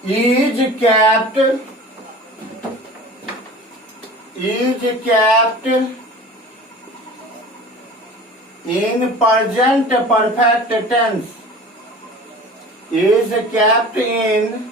is kept in present perfect tense, is kept in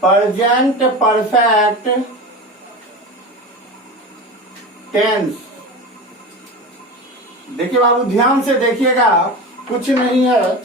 present perfect tense। देखिए बाबू ध्यान से देखिएगा, कुछ नहीं है,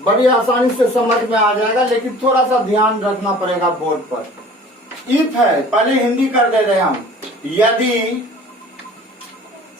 बड़ी आसानी से समझ में आ जाएगा, लेकिन थोड़ा सा ध्यान रखना पड़ेगा बोर्ड पर। इफ है, पहले हिंदी कर दे रहे हम। यदि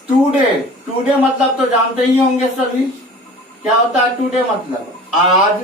टुडे मतलब तो जानते ही होंगे सभी, क्या होता है टुडे मतलब आज।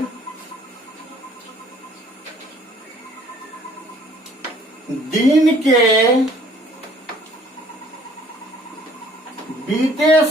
दिन के बीते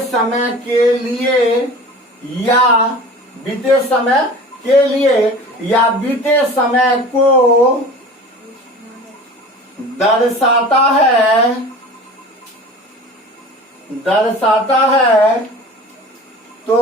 समय के लिए या बीते समय को दर्शाता है तो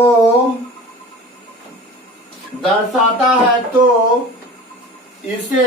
इसे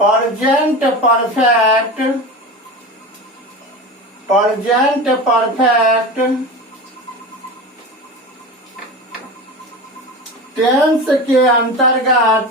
प्रेजेंट परफेक्ट टेंस के अंतर्गत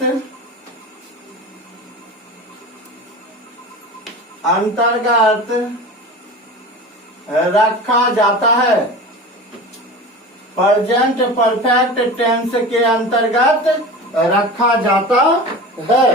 रखा जाता है। प्रेजेंट परफेक्ट टेंस के अंतर्गत रखा जाता है।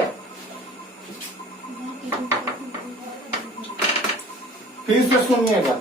फिर से सुनिएगा,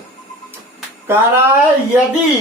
कह रहा है यदि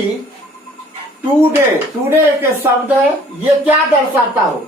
टुडे के शब्द है, ये क्या दर्शाता हो,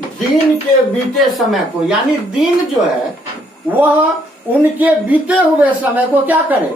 दिन के बीते समय को, यानी दिन जो है वह उनके बीते हुए समय को क्या करे,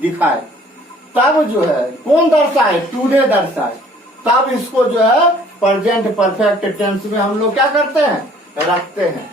दिखाए। तब जो है कौन दर्शाए, टुडे दर्शाए, तब इसको जो है प्रेजेंट परफेक्ट टेंस में हम लोग क्या करते हैं, रखते हैं।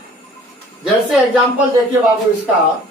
जैसे एग्जांपल देखिए बाबू इसका,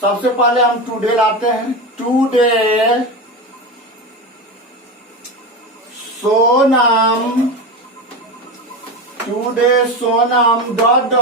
सबसे पहले हम टुडे लाते हैं। टुडे सोनम डॉट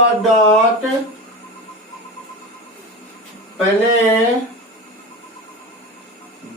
पहले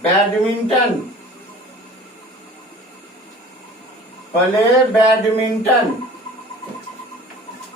बैडमिंटन।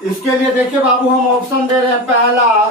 इसके लिए देखिए बाबू हम ऑप्शन दे रहे हैं। पहला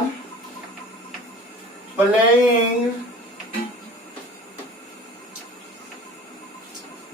प्लेइंग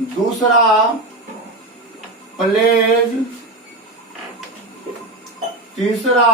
दूसरा प्लेज, तीसरा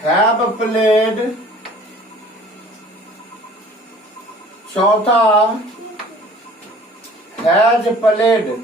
हैव प्लेड, चौथा हैज प्लेड।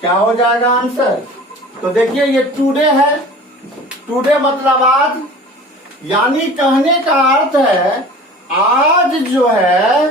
क्या हो जाएगा आंसर? तो देखिए ये टुडे है, टुडे मतलब आज, यानी कहने का अर्थ है आज जो है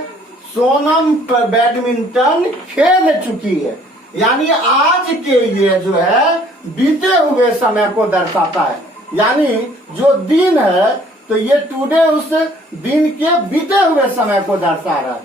सोनम बैडमिंटन खेल चुकी है, यानी आज के ये जो है बीते हुए समय को दर्शाता है। यानी जो दिन है तो ये टुडे उस दिन के बीते हुए समय को दर्शा रहा है।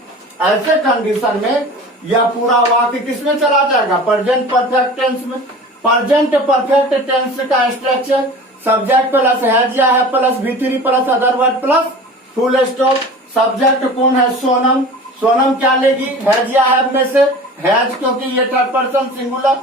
ऐसे कंडीशन में यह पूरा वाक्य किसमें चला जाएगा? प्रेजेंट परफेक्ट टेंस में। प्रेजेंट परफेक्ट टेंस का स्ट्रक्चर सब्जेक्ट प्लस हैज या है plus V3 plus other word plus full stop. Subject कौन है? सोनम। सोनम क्या लेगी? हैज या हैव में से हैज, क्योंकि ये थर्ड पर्सन सिंगुलर।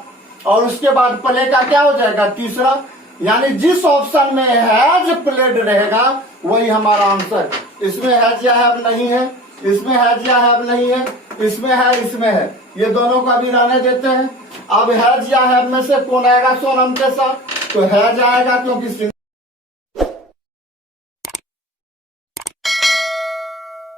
और उसके बाद प्ले का क्या हो जाएगा? तीसरा। यानी जिस ऑप्शन में हैज प्लेड रहेगा वही हमारा आंसर। इसमें हैज या हैव नहीं है, इसमें हैज या हैव नहीं है, इसमें है, इसमें है, ये दोनों का भी रहने देते हैं। अब हैज या हैव में से कौन आएगा सोनम के साथ? तो हैज आएगा, क्योंकि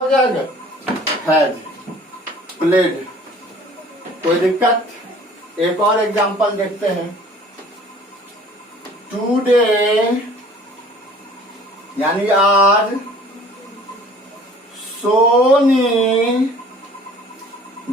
हो जाएगा हैज प्लेड। कोई दिक्कत? एक और एग्जांपल देखते हैं। टुडे यानी आज, Soni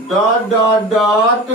dot dot dot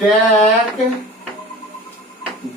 take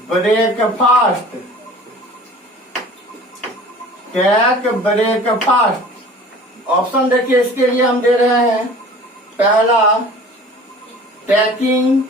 breakfast, take breakfast. Option देखिए इसके लिए हम दे रहे हैं। पहला टेकिंग,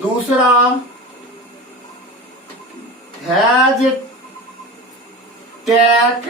दूसरा हैज टेक,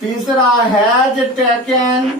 तीसरा हैज टेकन,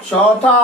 चौथा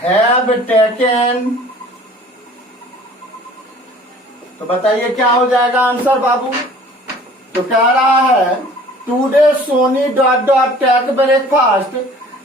हैव टेकन। तो बताइए क्या हो जाएगा आंसर बाबू? तो कह रहा है today Sony dot dot take breakfast,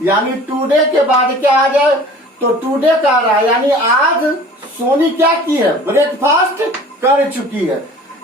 यानी टुडे के बाद क्या आ जाए? तो टुडे कह रहा है यानी आज सोनी क्या की है? ब्रेकफास्ट कर चुकी है।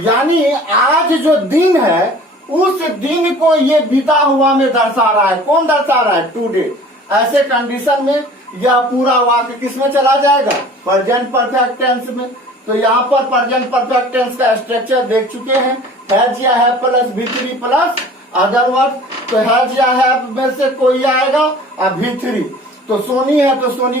यानी आज जो दिन है उस दिन को ये बीता हुआ में दर्शा रहा है। कौन दर्शा रहा है? टुडे। ऐसे कंडीशन में यह पूरा वाक्य किसमें चला जाएगा? प्रेजेंट परफेक्ट टेंस में। तो यहाँ पर प्रेजेंट परफेक्ट टेंस का स्ट्रक्चर देख चुके हैं। हैज या have plus V3 plus other word. तो हैज या हैव में से कोई आएगा और V3। तो सोनी है तो सोनी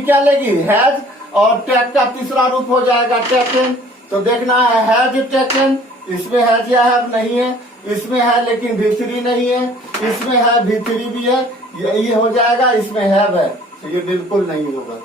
क्या लेगी? हैज। और टेक का तीसरा रूप हो जाएगा टेकन। तो देखना है हैज टेकन, इसमें हैज या हैव नहीं है, इसमें है लेकिन V3 नहीं है, इसमें है V3 भी है, ये हो जाएगा। इसमें हैव है तो ये बिल्कुल नहीं होगा।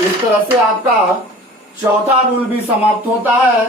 इस तरह से आपका चौथा रूल भी समाप्त होता है।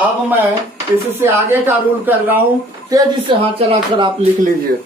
अब मैं इससे आगे का रूल कर रहा हूं, तेजी से हाथ चलाकर आप लिख लीजिए।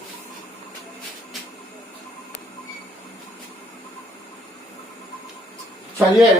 चलिए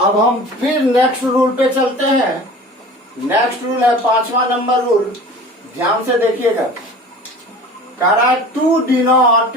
अब हम फिर नेक्स्ट रूल पे चलते हैं। नेक्स्ट रूल है 5वां नंबर रूल। ध्यान से देखिएगा। कह रहा है to denote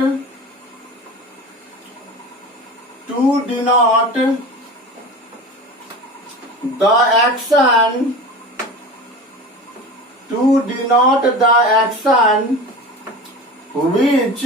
the action, to denote the action which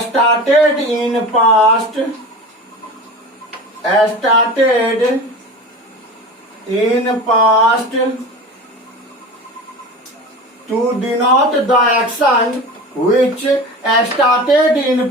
started in past, to denote the action which started in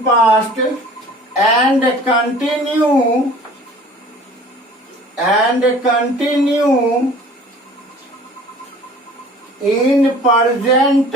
past and continue in present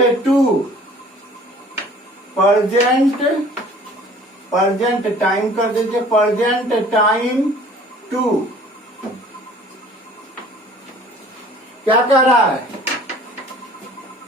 time कर दीजिए, प्रेजेंट टाइम टू। क्या कह रहा है?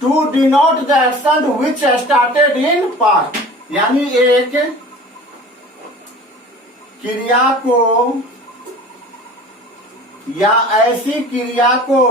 To denote the action which started in past, यानी एक क्रिया को या ऐसी क्रिया को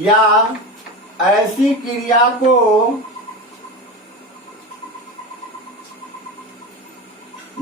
या ऐसी क्रिया को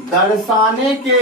दर्शाने के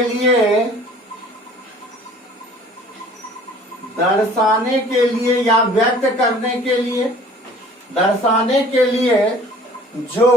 लिए या व्यक्त करने के लिए, दर्शाने के लिए जो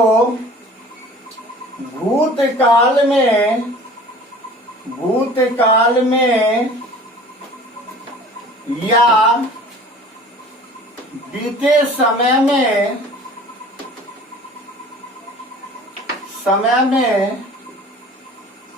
भूतकाल में या बीते समय में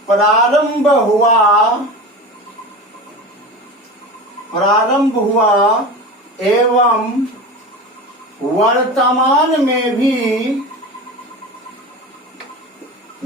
प्रारंभ हुआ एवं वर्तमान में भी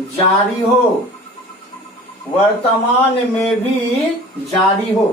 जारी हो, वर्तमान में भी जारी हो।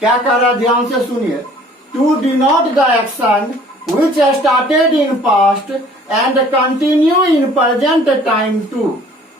क्या कह रहा है, ध्यान से सुनिए। To denote the action which started in past and continue in present time to,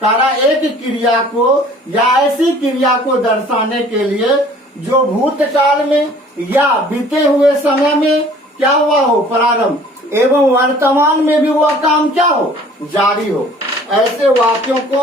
कह रहा एक क्रिया को या ऐसी क्रिया को दर्शाने के लिए जो भूतकाल में या बीते हुए समय में क्या हुआ हो, प्रारंभ, एवं वर्तमान में भी वह काम क्या हो, जारी हो। ऐसे वाक्यों को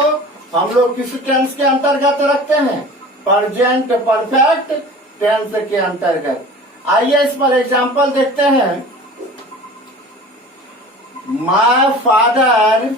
हम लोग किस टेंस के अंतर्गत रखते हैं? प्रेजेंट परफेक्ट टेंस के अंतर्गत। आइए इस पर एग्जाम्पल देखते हैं। My father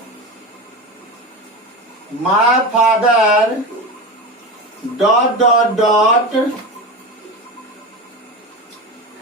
dot dot dot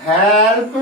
help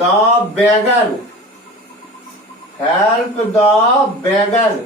the beggar, help the beggar.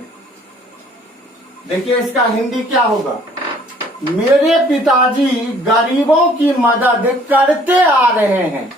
देखिए इसका हिंदी क्या होगा? मेरे पिताजी गरीबों की मदद करते आ रहे हैं,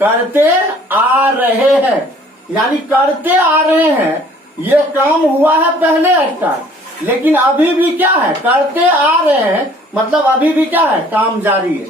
करते आ रहे हैं, यानी करते आ रहे हैं। ये काम हुआ है पहले स्टार्ट, लेकिन अभी भी क्या है, करते आ रहे हैं, मतलब अभी भी क्या है, काम जारी है।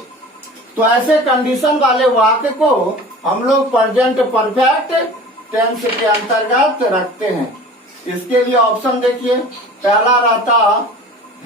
तो ऐसे कंडीशन वाले वाक्य को हम लोग प्रेजेंट परफेक्ट टेंस के अंतर्गत रखते हैं। इसके लिए ऑप्शन देखिए, पहला रहता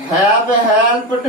हैव हेल्प्ड,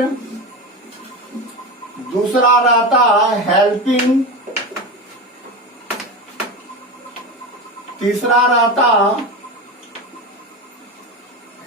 दूसरा रहता हेल्पिंग, तीसरा रहता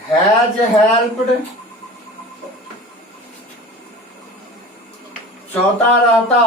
हैज हेल्प्ड, चौथा रहता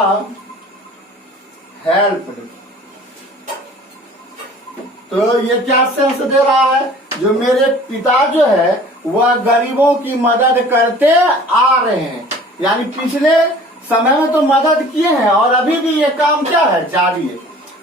हेल्प्ड। तो ये क्या सेंस दे रहा है? जो मेरे पिता जो है वह गरीबों की मदद करते आ रहे हैं, यानी पिछले समय में तो मदद किए हैं और अभी भी ये काम क्या है, जारी है।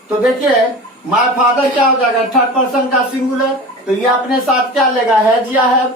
तो देखिए माय फादर क्या हो जाएगा, थर्ड पर्सन का सिंगुलर, तो ये अपने साथ क्या लेगा, हैज या हैव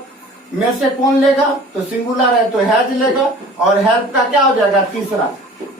में से कौन लेगा, तो सिंगुलर है तो हैज लेगा, और हेल्प का क्या हो जाएगा, तीसरा।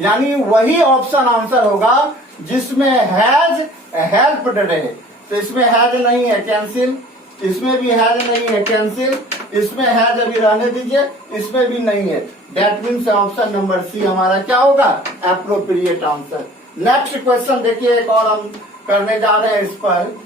यानी वही ऑप्शन आंसर होगा जिसमें हैज हेल्प्ड रहे। तो इसमें हैज नहीं है, कैंसिल। इसमें भी हैज नहीं है, कैंसिल। इसमें हैज अभी रहने दीजिए, इसमें भी नहीं है। That means option number C हमारा क्या होगा, एप्रोप्रिएट आंसर। नेक्स्ट क्वेश्चन देखिए, एक और हम करने जा रहे हैं इस पर।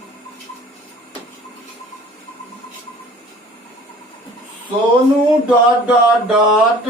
Sonu dot dot dot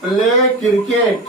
play cricket.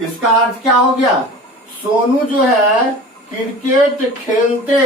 इसका अर्थ क्या हो गया, सोनू जो है क्रिकेट खेलते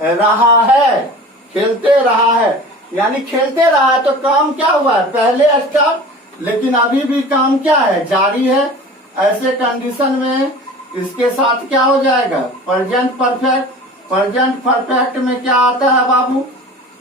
रहा है, खेलते रहा है, यानी खेलते रहा है तो काम क्या हुआ है, पहले स्टार्ट, लेकिन अभी भी काम क्या है, जारी है। ऐसे कंडीशन में इसके साथ क्या हो जाएगा, प्रेजेंट परफेक्ट। प्रेजेंट परफेक्ट में क्या आता है बाबू,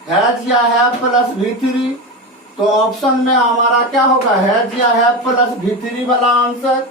हैज या हैव प्लस V3। तो ऑप्शन में हमारा क्या होगा, हैज या हैव प्लस V3 वाला आंसर।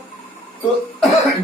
तो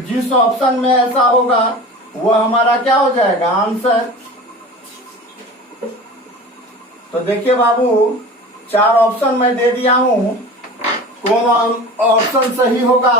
जिस ऑप्शन में ऐसा होगा वो हमारा क्या हो जाएगा, आंसर। तो देखिए बाबू, 4 ऑप्शन मैं दे दिया हूं, कौन ऑप्शन सही होगा।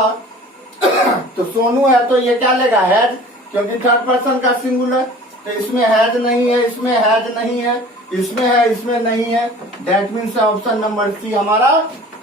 तो सोनू है तो ये क्या लेगा, हैज, क्योंकि थर्ड पर्सन का सिंगुलर। तो इसमें हैज नहीं है, इसमें हैज नहीं है, इसमें है, इसमें नहीं है। That means option number C हमारा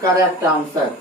करेक्ट आंसर।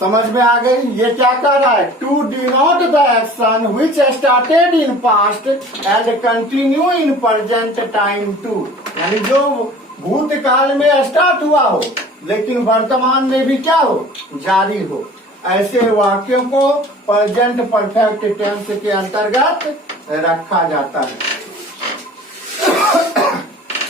समझ में आ गई? ये क्या कर रहा है? To denote the action which started in past and continue in present time to, यानी जो भूतकाल में स्टार्ट हुआ हो लेकिन वर्तमान में भी क्या हो, जारी हो, ऐसे वाक्यों को प्रेजेंट परफेक्ट टेंस के अंतर्गत रखा जाता है।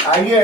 आइए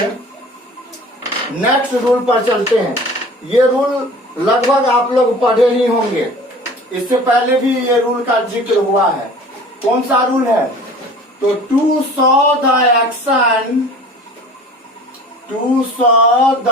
नेक्स्ट रूल पर चलते हैं। ये रूल लगभग आप लोग पढ़े ही होंगे, इससे पहले भी ये रूल का जिक्र हुआ है। कौन सा रूल है? तो to saw the action, to saw the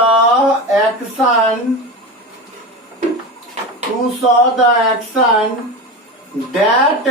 action, to saw the action that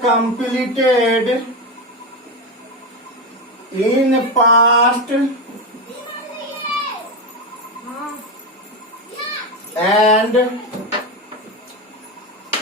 completed in past and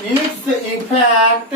its effect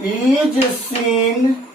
is seen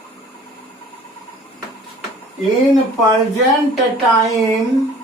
in present time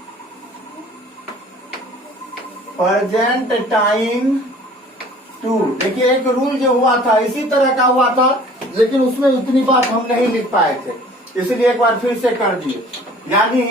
to. देखिए एक रूल जो हुआ था इसी तरह का हुआ था, लेकिन उसमें उतनी बात हम नहीं लिख पाए थे, इसलिए एक बार फिर से कर दिए। यानी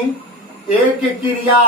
एक क्रिया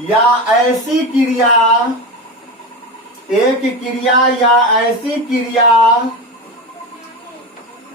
या ऐसी क्रिया, एक क्रिया या ऐसी क्रिया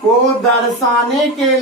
को दर्शाने के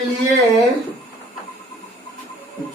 लिए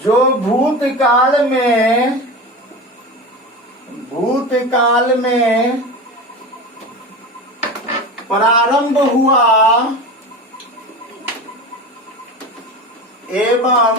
जो भूतकाल में प्रारंभ हुआ एवं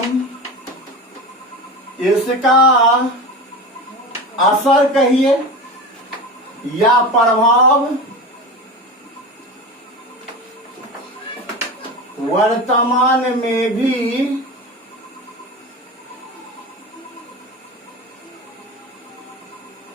इसका असर कहिए या प्रभाव वर्तमान में भी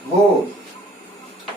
हो,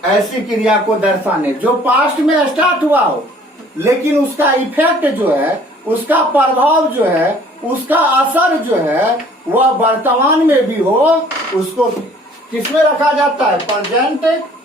ऐसी क्रिया को दर्शाने जो पास्ट में स्टार्ट हुआ हो लेकिन उसका इफेक्ट जो है, उसका प्रभाव जो है, उसका असर जो है वह वर्तमान में भी हो, उसको किसमें रखा जाता है? प्रेजेंट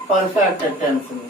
परफेक्ट टेंस में।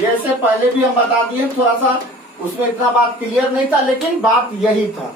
ये से पहले भी हम बता दिए, थोड़ा सा उसमें इतना बात क्लियर नहीं था, लेकिन बात यही था।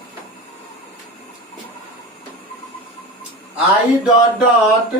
I dot dot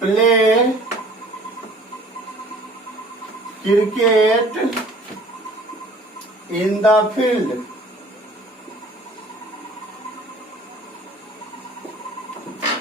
play cricket in the field.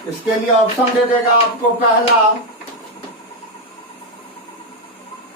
इसके लिए ऑप्शन दे देगा आपको। पहला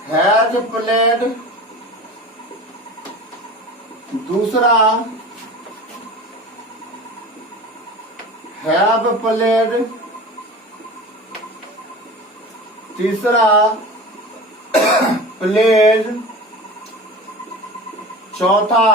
हैज प्लेड, दूसरा हैव प्लेड, तीसरा प्लेड, चौथा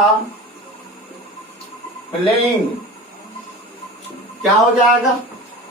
प्लेइंग। क्या हो जाएगा?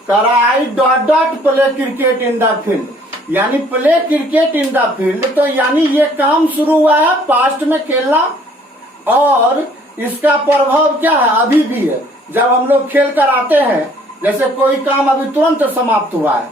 I dot dot play cricket in the field, यानी play cricket in the field, तो यानी ये काम शुरू हुआ है पास्ट में खेलना, और इसका प्रभाव क्या है? अभी भी है। जब हम लोग खेल कर आते हैं, जैसे कोई काम अभी तुरंत समाप्त हुआ है,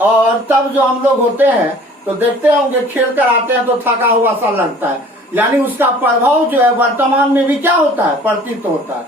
और तब जो हम लोग होते हैं तो देखते होंगे खेल कर आते हैं तो थका हुआ सा लगता है, यानी उसका प्रभाव जो है वर्तमान में भी क्या होता है? प्रतीत होता है।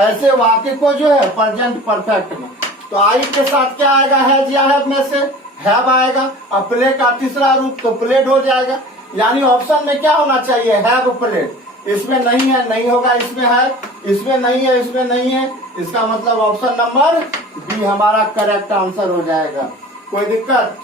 ऐसे वाक्य को जो है प्रेजेंट परफेक्ट में, तो आई के साथ क्या आएगा? हैज या हैव में से हैव आएगा, और प्ले का तीसरा रूप तो प्लेड हो जाएगा। यानी ऑप्शन में क्या होना चाहिए? Have played. इसमें नहीं है, नहीं होगा, इसमें है, इसमें नहीं है, इसमें नहीं है, इसका मतलब ऑप्शन नंबर बी हमारा करेक्ट आंसर हो जाएगा। कोई दिक्कत?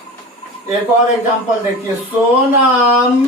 एक और एग्जांपल देखिए। Sonam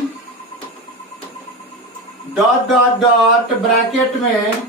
dot dot dot bracket में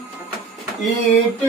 eat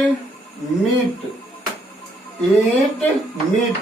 meat, eat meat.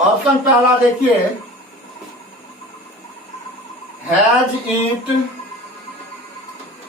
Option पहला देखिए has eat,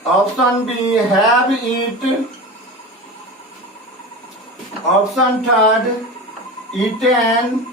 option B have eat, option third eaten,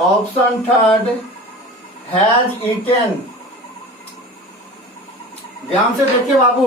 option third has eaten. ध्यान से देखिए बाबू,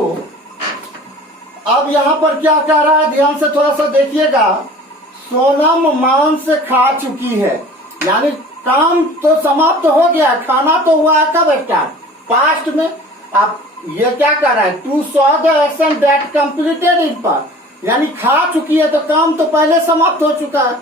अब यहां पर क्या कह रहा है, ध्यान से थोड़ा सा देखिएगा। सोनम मांस खा चुकी है, यानी काम तो समाप्त हो गया, खाना तो हुआ है कब स्टार्ट, पास्ट में। अब ये क्या कर रहा है, to saw the action that completed in past, यानी खा चुकी है तो काम तो पहले समाप्त हो चुका है।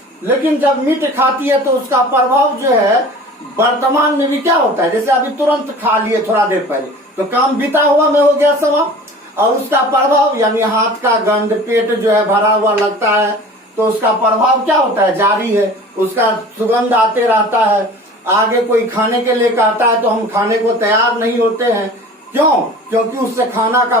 लेकिन जब मीट खाती है तो उसका प्रभाव जो है वर्तमान में भी क्या होता है, जैसे अभी तुरंत खा लिए थोड़ा देर पहले, तो काम बीता हुआ में हो गया समाप्त, और उसका प्रभाव यानी हाथ का गंध, पेट जो है भरा हुआ लगता है, तो उसका प्रभाव क्या होता है, जारी है, उसका सुगंध आते रहता है। आगे कोई खाने के लिए कहता है तो हम खाने को तैयार नहीं होते हैं, क्यों, क्योंकि उससे खाना का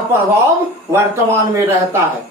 प्रभाव वर्तमान में रहता है।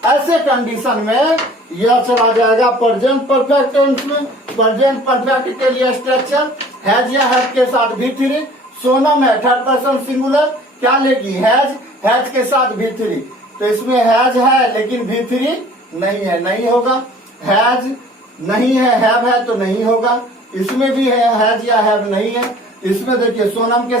ऐसे कंडीशन में यह चला जाएगा प्रेजेंट परफेक्ट टेंस में। प्रेजेंट परफेक्ट के लिए स्ट्रक्चर हैज या हैव के साथ भी3, सोनम है थर्ड पर्सन सिंगुलर, क्या लेगी, हैज के साथ भी3, तो इसमें हैज है लेकिन भी3 नहीं है, नहीं होगा। हैज नहीं है, हैव है तो नहीं होगा। इसमें भी है हैज या हैव नहीं है। इसमें देखिए सोनम के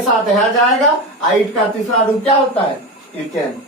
साथ हैज आएगा, ईट का तीसरा रूप क्या होता है, ईटेन।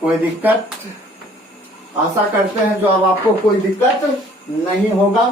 कोई दिक्कत, आशा करते हैं जो अब आपको कोई दिक्कत नहीं होगा।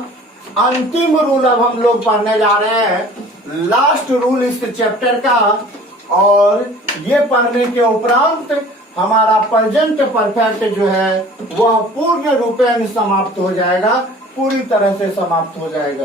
अंतिम रूल अब हम लोग पढ़ने जा रहे हैं, लास्ट रूल इस चैप्टर का, और ये पढ़ने के उपरांत हमारा प्रेजेंट परफेक्ट जो है वह पूर्ण रूपेण समाप्त हो जाएगा, पूरी तरह से समाप्त हो जाएगा।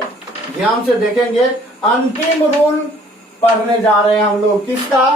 ध्यान से देखेंगे, अंतिम रूल पढ़ने जा रहे हैं हम लोग, किसका,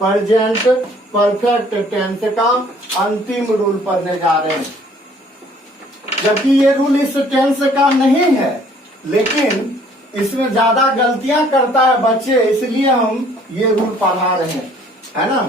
प्रेजेंट परफेक्ट टेंस का अंतिम रूल पढ़ने जा रहे हैं। जबकि ये रूल इस टेंस का नहीं है, लेकिन इसमें ज्यादा गलतियां करता है बच्चे, इसलिए हम ये रूल पढ़ा रहे हैं, है ना।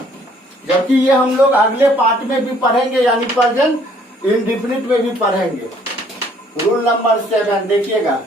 जबकि ये हम लोग अगले पार्ट में भी पढ़ेंगे, यानी प्रेजेंट इंडेफिनिट में भी पढ़ेंगे। रूल नंबर 7 देखिएगा,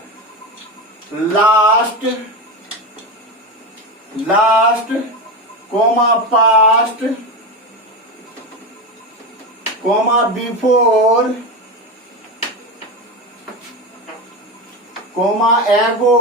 last comma past comma before comma ago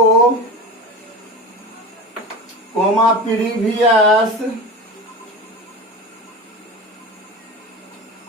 comma previous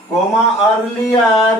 comma earlier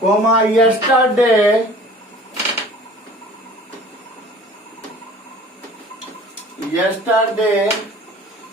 comma yesterday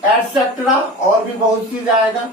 etcetera, और भी बहुत चीज आएगा,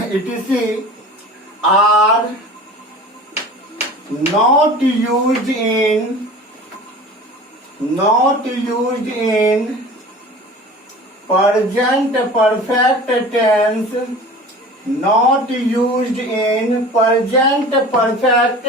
etc are not used in present perfect tense, not used in present perfect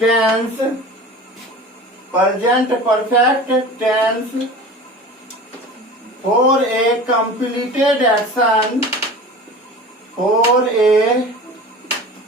tense for a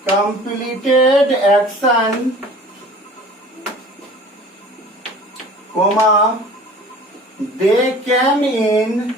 completed action, comma they came in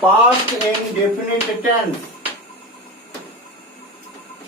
past indefinite tense,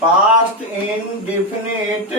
past indefinite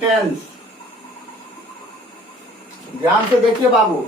tense। ध्यान से देखिए बाबू,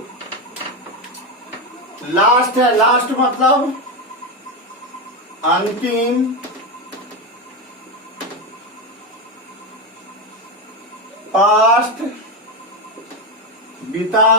last है, last मतलब अंतिम, पास्ट बीता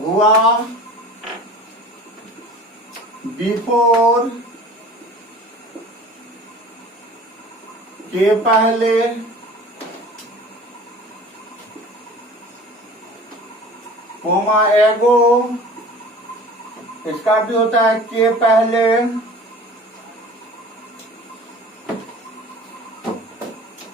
हुआ, before के पहले, कोमा एगो, इसका भी होता है के पहले,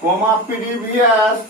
कोमा प्रीवियस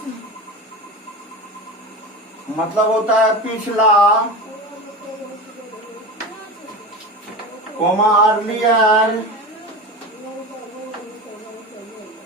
मतलब होता है पिछला, कोमा अर्लियर,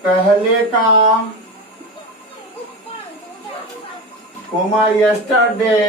पहले का, कोमा यस्टरडे,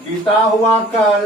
बीता हुआ कल,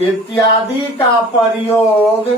इत्यादि का प्रयोग,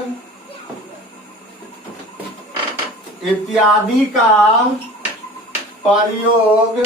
इत्यादि का प्रयोग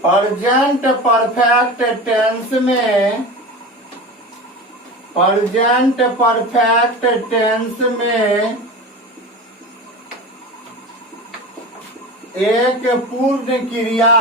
प्रेजेंट परफेक्ट टेंस में, प्रेजेंट परफेक्ट टेंस में एक पूर्ण क्रिया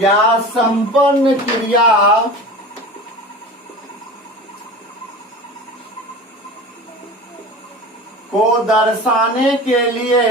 या संपन्न क्रिया को दर्शाने के लिए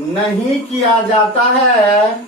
नहीं किया जाता है,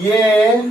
ये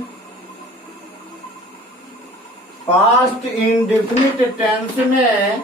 पास्ट इंडेफिनिट टेंस में,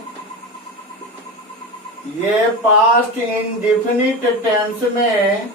ये पास्ट इंडेफिनिट टेंस में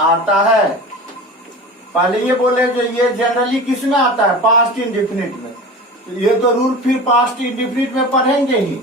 आता है। पहले ये बोले जो ये जनरली किस में आता है, पास्ट इंडेफिनिट में। तो ये तो रूल फिर पास्ट इंडेफिनिट में पढ़ेंगे ही,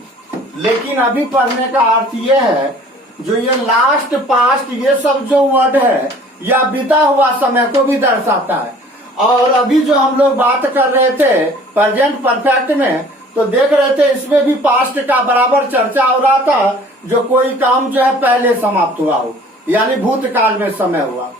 लेकिन अभी पढ़ने का अर्थ ये है जो ये लास्ट पास्ट ये सब जो वर्ड है या बीता हुआ समय को भी दर्शाता है। और अभी जो हम लोग बात कर रहे थे प्रेजेंट परफेक्ट में, तो देख रहे थे इसमें भी पास्ट का बराबर चर्चा हो रहा था, जो कोई काम जो है पहले समाप्त हुआ हो, यानी भूतकाल में समय हुआ।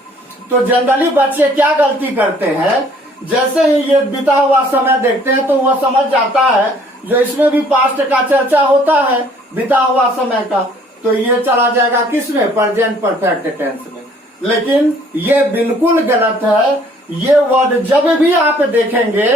तो जनरली बच्चे क्या गलती करते हैं, जैसे ही ये बीता हुआ समय देखते हैं तो वह समझ जाता है जो इसमें भी पास्ट का चर्चा होता है बीता हुआ समय का, तो ये चला जाएगा किसमें, प्रेजेंट परफेक्ट टेंस में। लेकिन ये बिल्कुल गलत है। ये वर्ड जब भी आप देखेंगे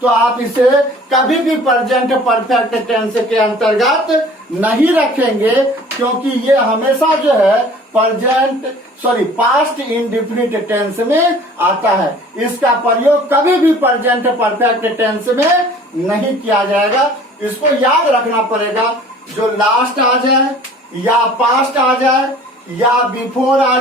तो आप इसे कभी भी प्रेजेंट परफेक्ट टेंस के अंतर्गत नहीं रखेंगे, क्योंकि ये हमेशा जो है पास्ट इंडेफिनिट टेंस में आता है। इसका प्रयोग कभी भी प्रेजेंट परफेक्ट टेंस में नहीं किया जाएगा। इसको याद रखना पड़ेगा। जो लास्ट आ जाए या पास्ट आ जाए या बिफोर आ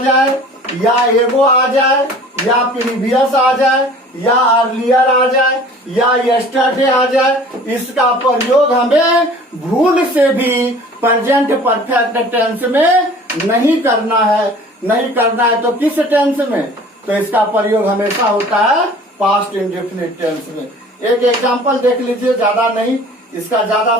जाए या एगो आ जाए या प्रीवियस आ जाए या अर्लियर आ जाए या यस्टरडे आ जाए, इसका प्रयोग हमें भूल से भी प्रेजेंट परफेक्ट टेंस में नहीं करना है। नहीं करना है तो किस टेंस में, तो इसका प्रयोग हमेशा होता है पास्ट इंडेफिनिट टेंस में। एक एग्जांपल देख लीजिए, ज्यादा नहीं, इसका ज्यादा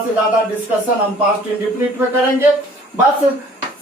से ज्यादा डिस्कशन हम पास्ट इंडेफिनिट में करेंगे। बस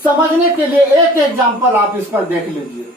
समझने के लिए एक एग्जांपल आप इस पर देख लीजिए।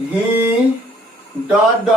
ही डॉट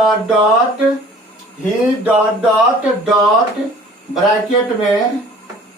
ब्रैकेट में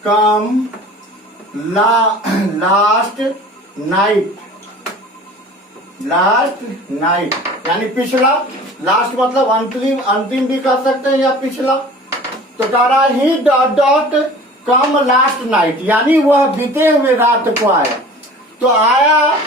कम लास्ट नाइट यानी पिछला, लास्ट मतलब अंतिम भी कर सकते हैं या पिछला। तो कह रहा है ही डॉट कम लास्ट नाइट, यानी वह बीते हुए रात को आया। तो आया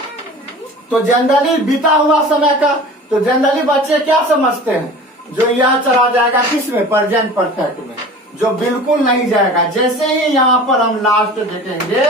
तो जनरली बीता हुआ समय का, तो जनरली बच्चे क्या समझते हैं, जो यह चला जाएगा किसमें, प्रेजेंट परफेक्ट में, जो बिल्कुल नहीं जाएगा। जैसे ही यहाँ पर हम लास्ट देखेंगे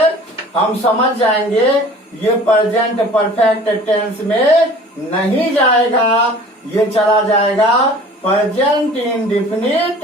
हम समझ जाएंगे ये प्रेजेंट परफेक्ट टेंस में नहीं जाएगा, ये चला जाएगा प्रेजेंट इंडेफिनिट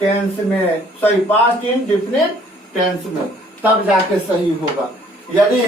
टेंस में, पास्ट इंडेफिनिट टेंस में, तब जाके सही होगा। यदि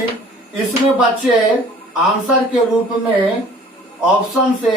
इसमें बच्चे आंसर के रूप में ऑप्शन से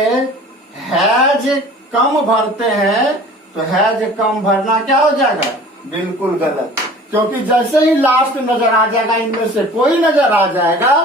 हैज कम भरते हैं, तो हैज कम भरना क्या हो जाएगा, बिल्कुल गलत। क्योंकि जैसे ही लास्ट नजर आ जाएगा, इनमें से कोई नजर आ जाएगा,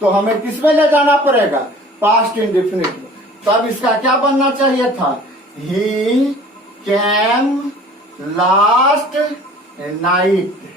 तो हमें किसमें ले जाना पड़ेगा, पास्ट इंडेफिनिट में। तब इसका क्या बनना चाहिए था, ही कैम लास्ट नाइट।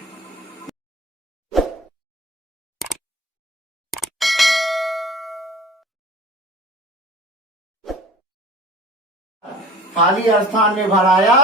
खाली स्थान में भराया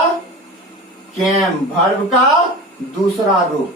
कैम, वर्ब का दूसरा रूप,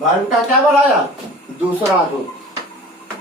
वर्ब का क्या बनाया, दूसरा रूप।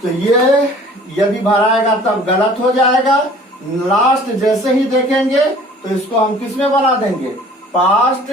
तो ये यदि भराएगा तब गलत हो जाएगा। लास्ट जैसे ही देखेंगे तो इसको हम किस में बना देंगे, पास्ट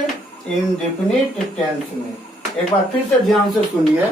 इंडेफिनिट टेंस में। एक बार फिर से ध्यान से सुनिए,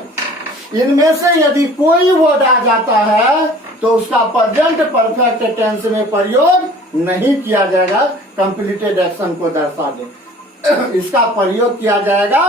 इनमें से यदि कोई वर्ड आ जाता है तो उसका प्रेजेंट परफेक्ट टेंस में प्रयोग नहीं किया जाएगा, कंप्लीटेड एक्शन को दर्शा दे। इसका प्रयोग किया जाएगा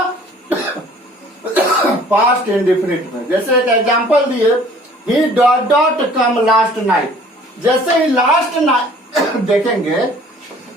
पास्ट इंडेफिनिट में। जैसे एक एग्जांपल दिए, ही डॉट डॉट कम लास्ट नाइट। जैसे ही लास्ट नाइट देखेंगे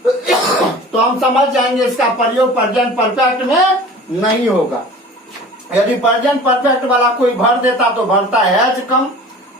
तो हम समझ जाएंगे इसका प्रयोग प्रेजेंट परफेक्ट में नहीं होगा। यदि प्रेजेंट परफेक्ट वाला कोई भर देता तो भरता हैज कम,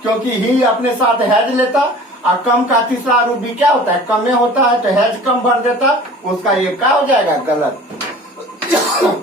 क्योंकि ही अपने साथ हैज लेता, और कम का तीसरा रूप भी क्या होता है, कम में होता है, तो हैज कम भर देता, उसका ये क्या हो जाएगा, गलत।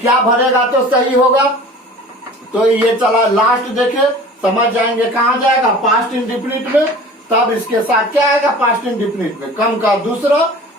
क्या भरेगा तो सही होगा। तो ये चला लास्ट देखे, समझ जाएंगे कहाँ जाएगा, पास्ट इंडेफिनिट में। तब इसके साथ क्या आएगा, पास्ट इंडेफिनिट में कम का दूसरा,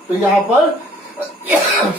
तो यहाँ पर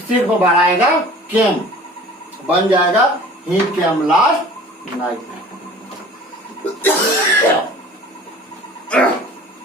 सिर्फ बढ़ाएगा केम, बन जाएगा ही केम लास्ट नाइट।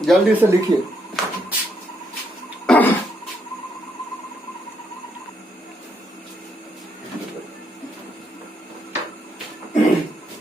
जल्दी से लिखिए।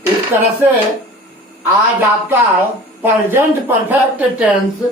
इस तरह से आज आपका प्रेजेंट परफेक्ट टेंस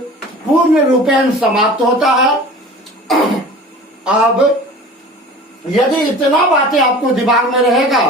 पूर्ण रूपेण समाप्त होता है। अब यदि इतना बातें आपको दिमाग में रहेगा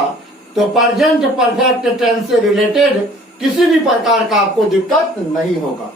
तो प्रेजेंट परफेक्ट टेंस से रिलेटेड किसी भी प्रकार का आपको दिक्कत नहीं होगा।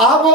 अब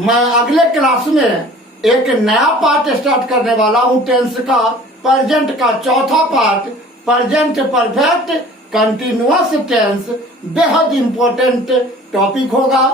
मैं अगले क्लास में एक नया पार्ट स्टार्ट करने वाला हूं टेंस का, प्रेजेंट का चौथा part, present perfect continuous tense. बेहद इंपॉर्टेंट टॉपिक होगा।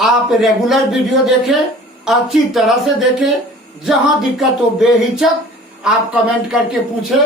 आप रेगुलर वीडियो देखें, अच्छी तरह से देखें, जहां दिक्कत हो बेहिचक आप कमेंट करके पूछे।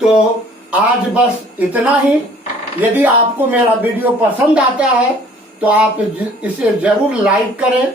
तो आज बस इतना ही। यदि आपको मेरा वीडियो पसंद आता है तो आप इसे जरूर लाइक करें,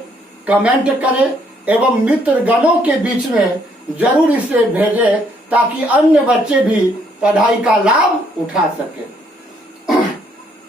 कमेंट करें एवं मित्र गणों के बीच में जरूर इसे भेजें, ताकि अन्य बच्चे भी पढ़ाई का लाभ उठा सके।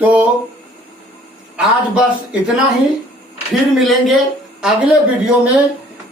तो आज बस इतना ही, फिर मिलेंगे अगले वीडियो में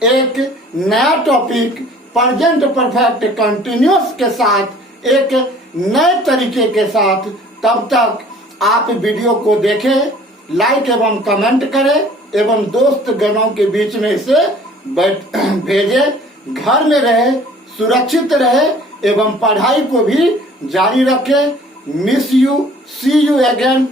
एक नया टॉपिक प्रेजेंट परफेक्ट कंटिन्यूअस के साथ, एक नए तरीके के साथ। तब तक आप वीडियो को देखें, लाइक एवं कमेंट करें एवं दोस्त गणों के बीच में इसे भेजें। घर में रहे, सुरक्षित रहे एवं पढ़ाई को भी जारी रखें। Miss you, see you again.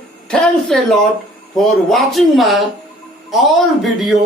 Thanks a lot for watching my all video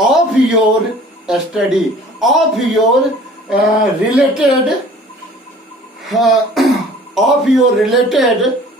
of your study, of your related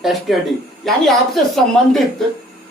study, यानी आपसे संबंधित,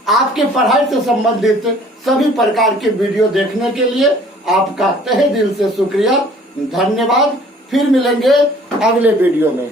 आपके पढ़ाई से संबंधित सभी प्रकार के वीडियो देखने के लिए आपका तहे दिल से शुक्रिया, धन्यवाद। फिर मिलेंगे अगले वीडियो में।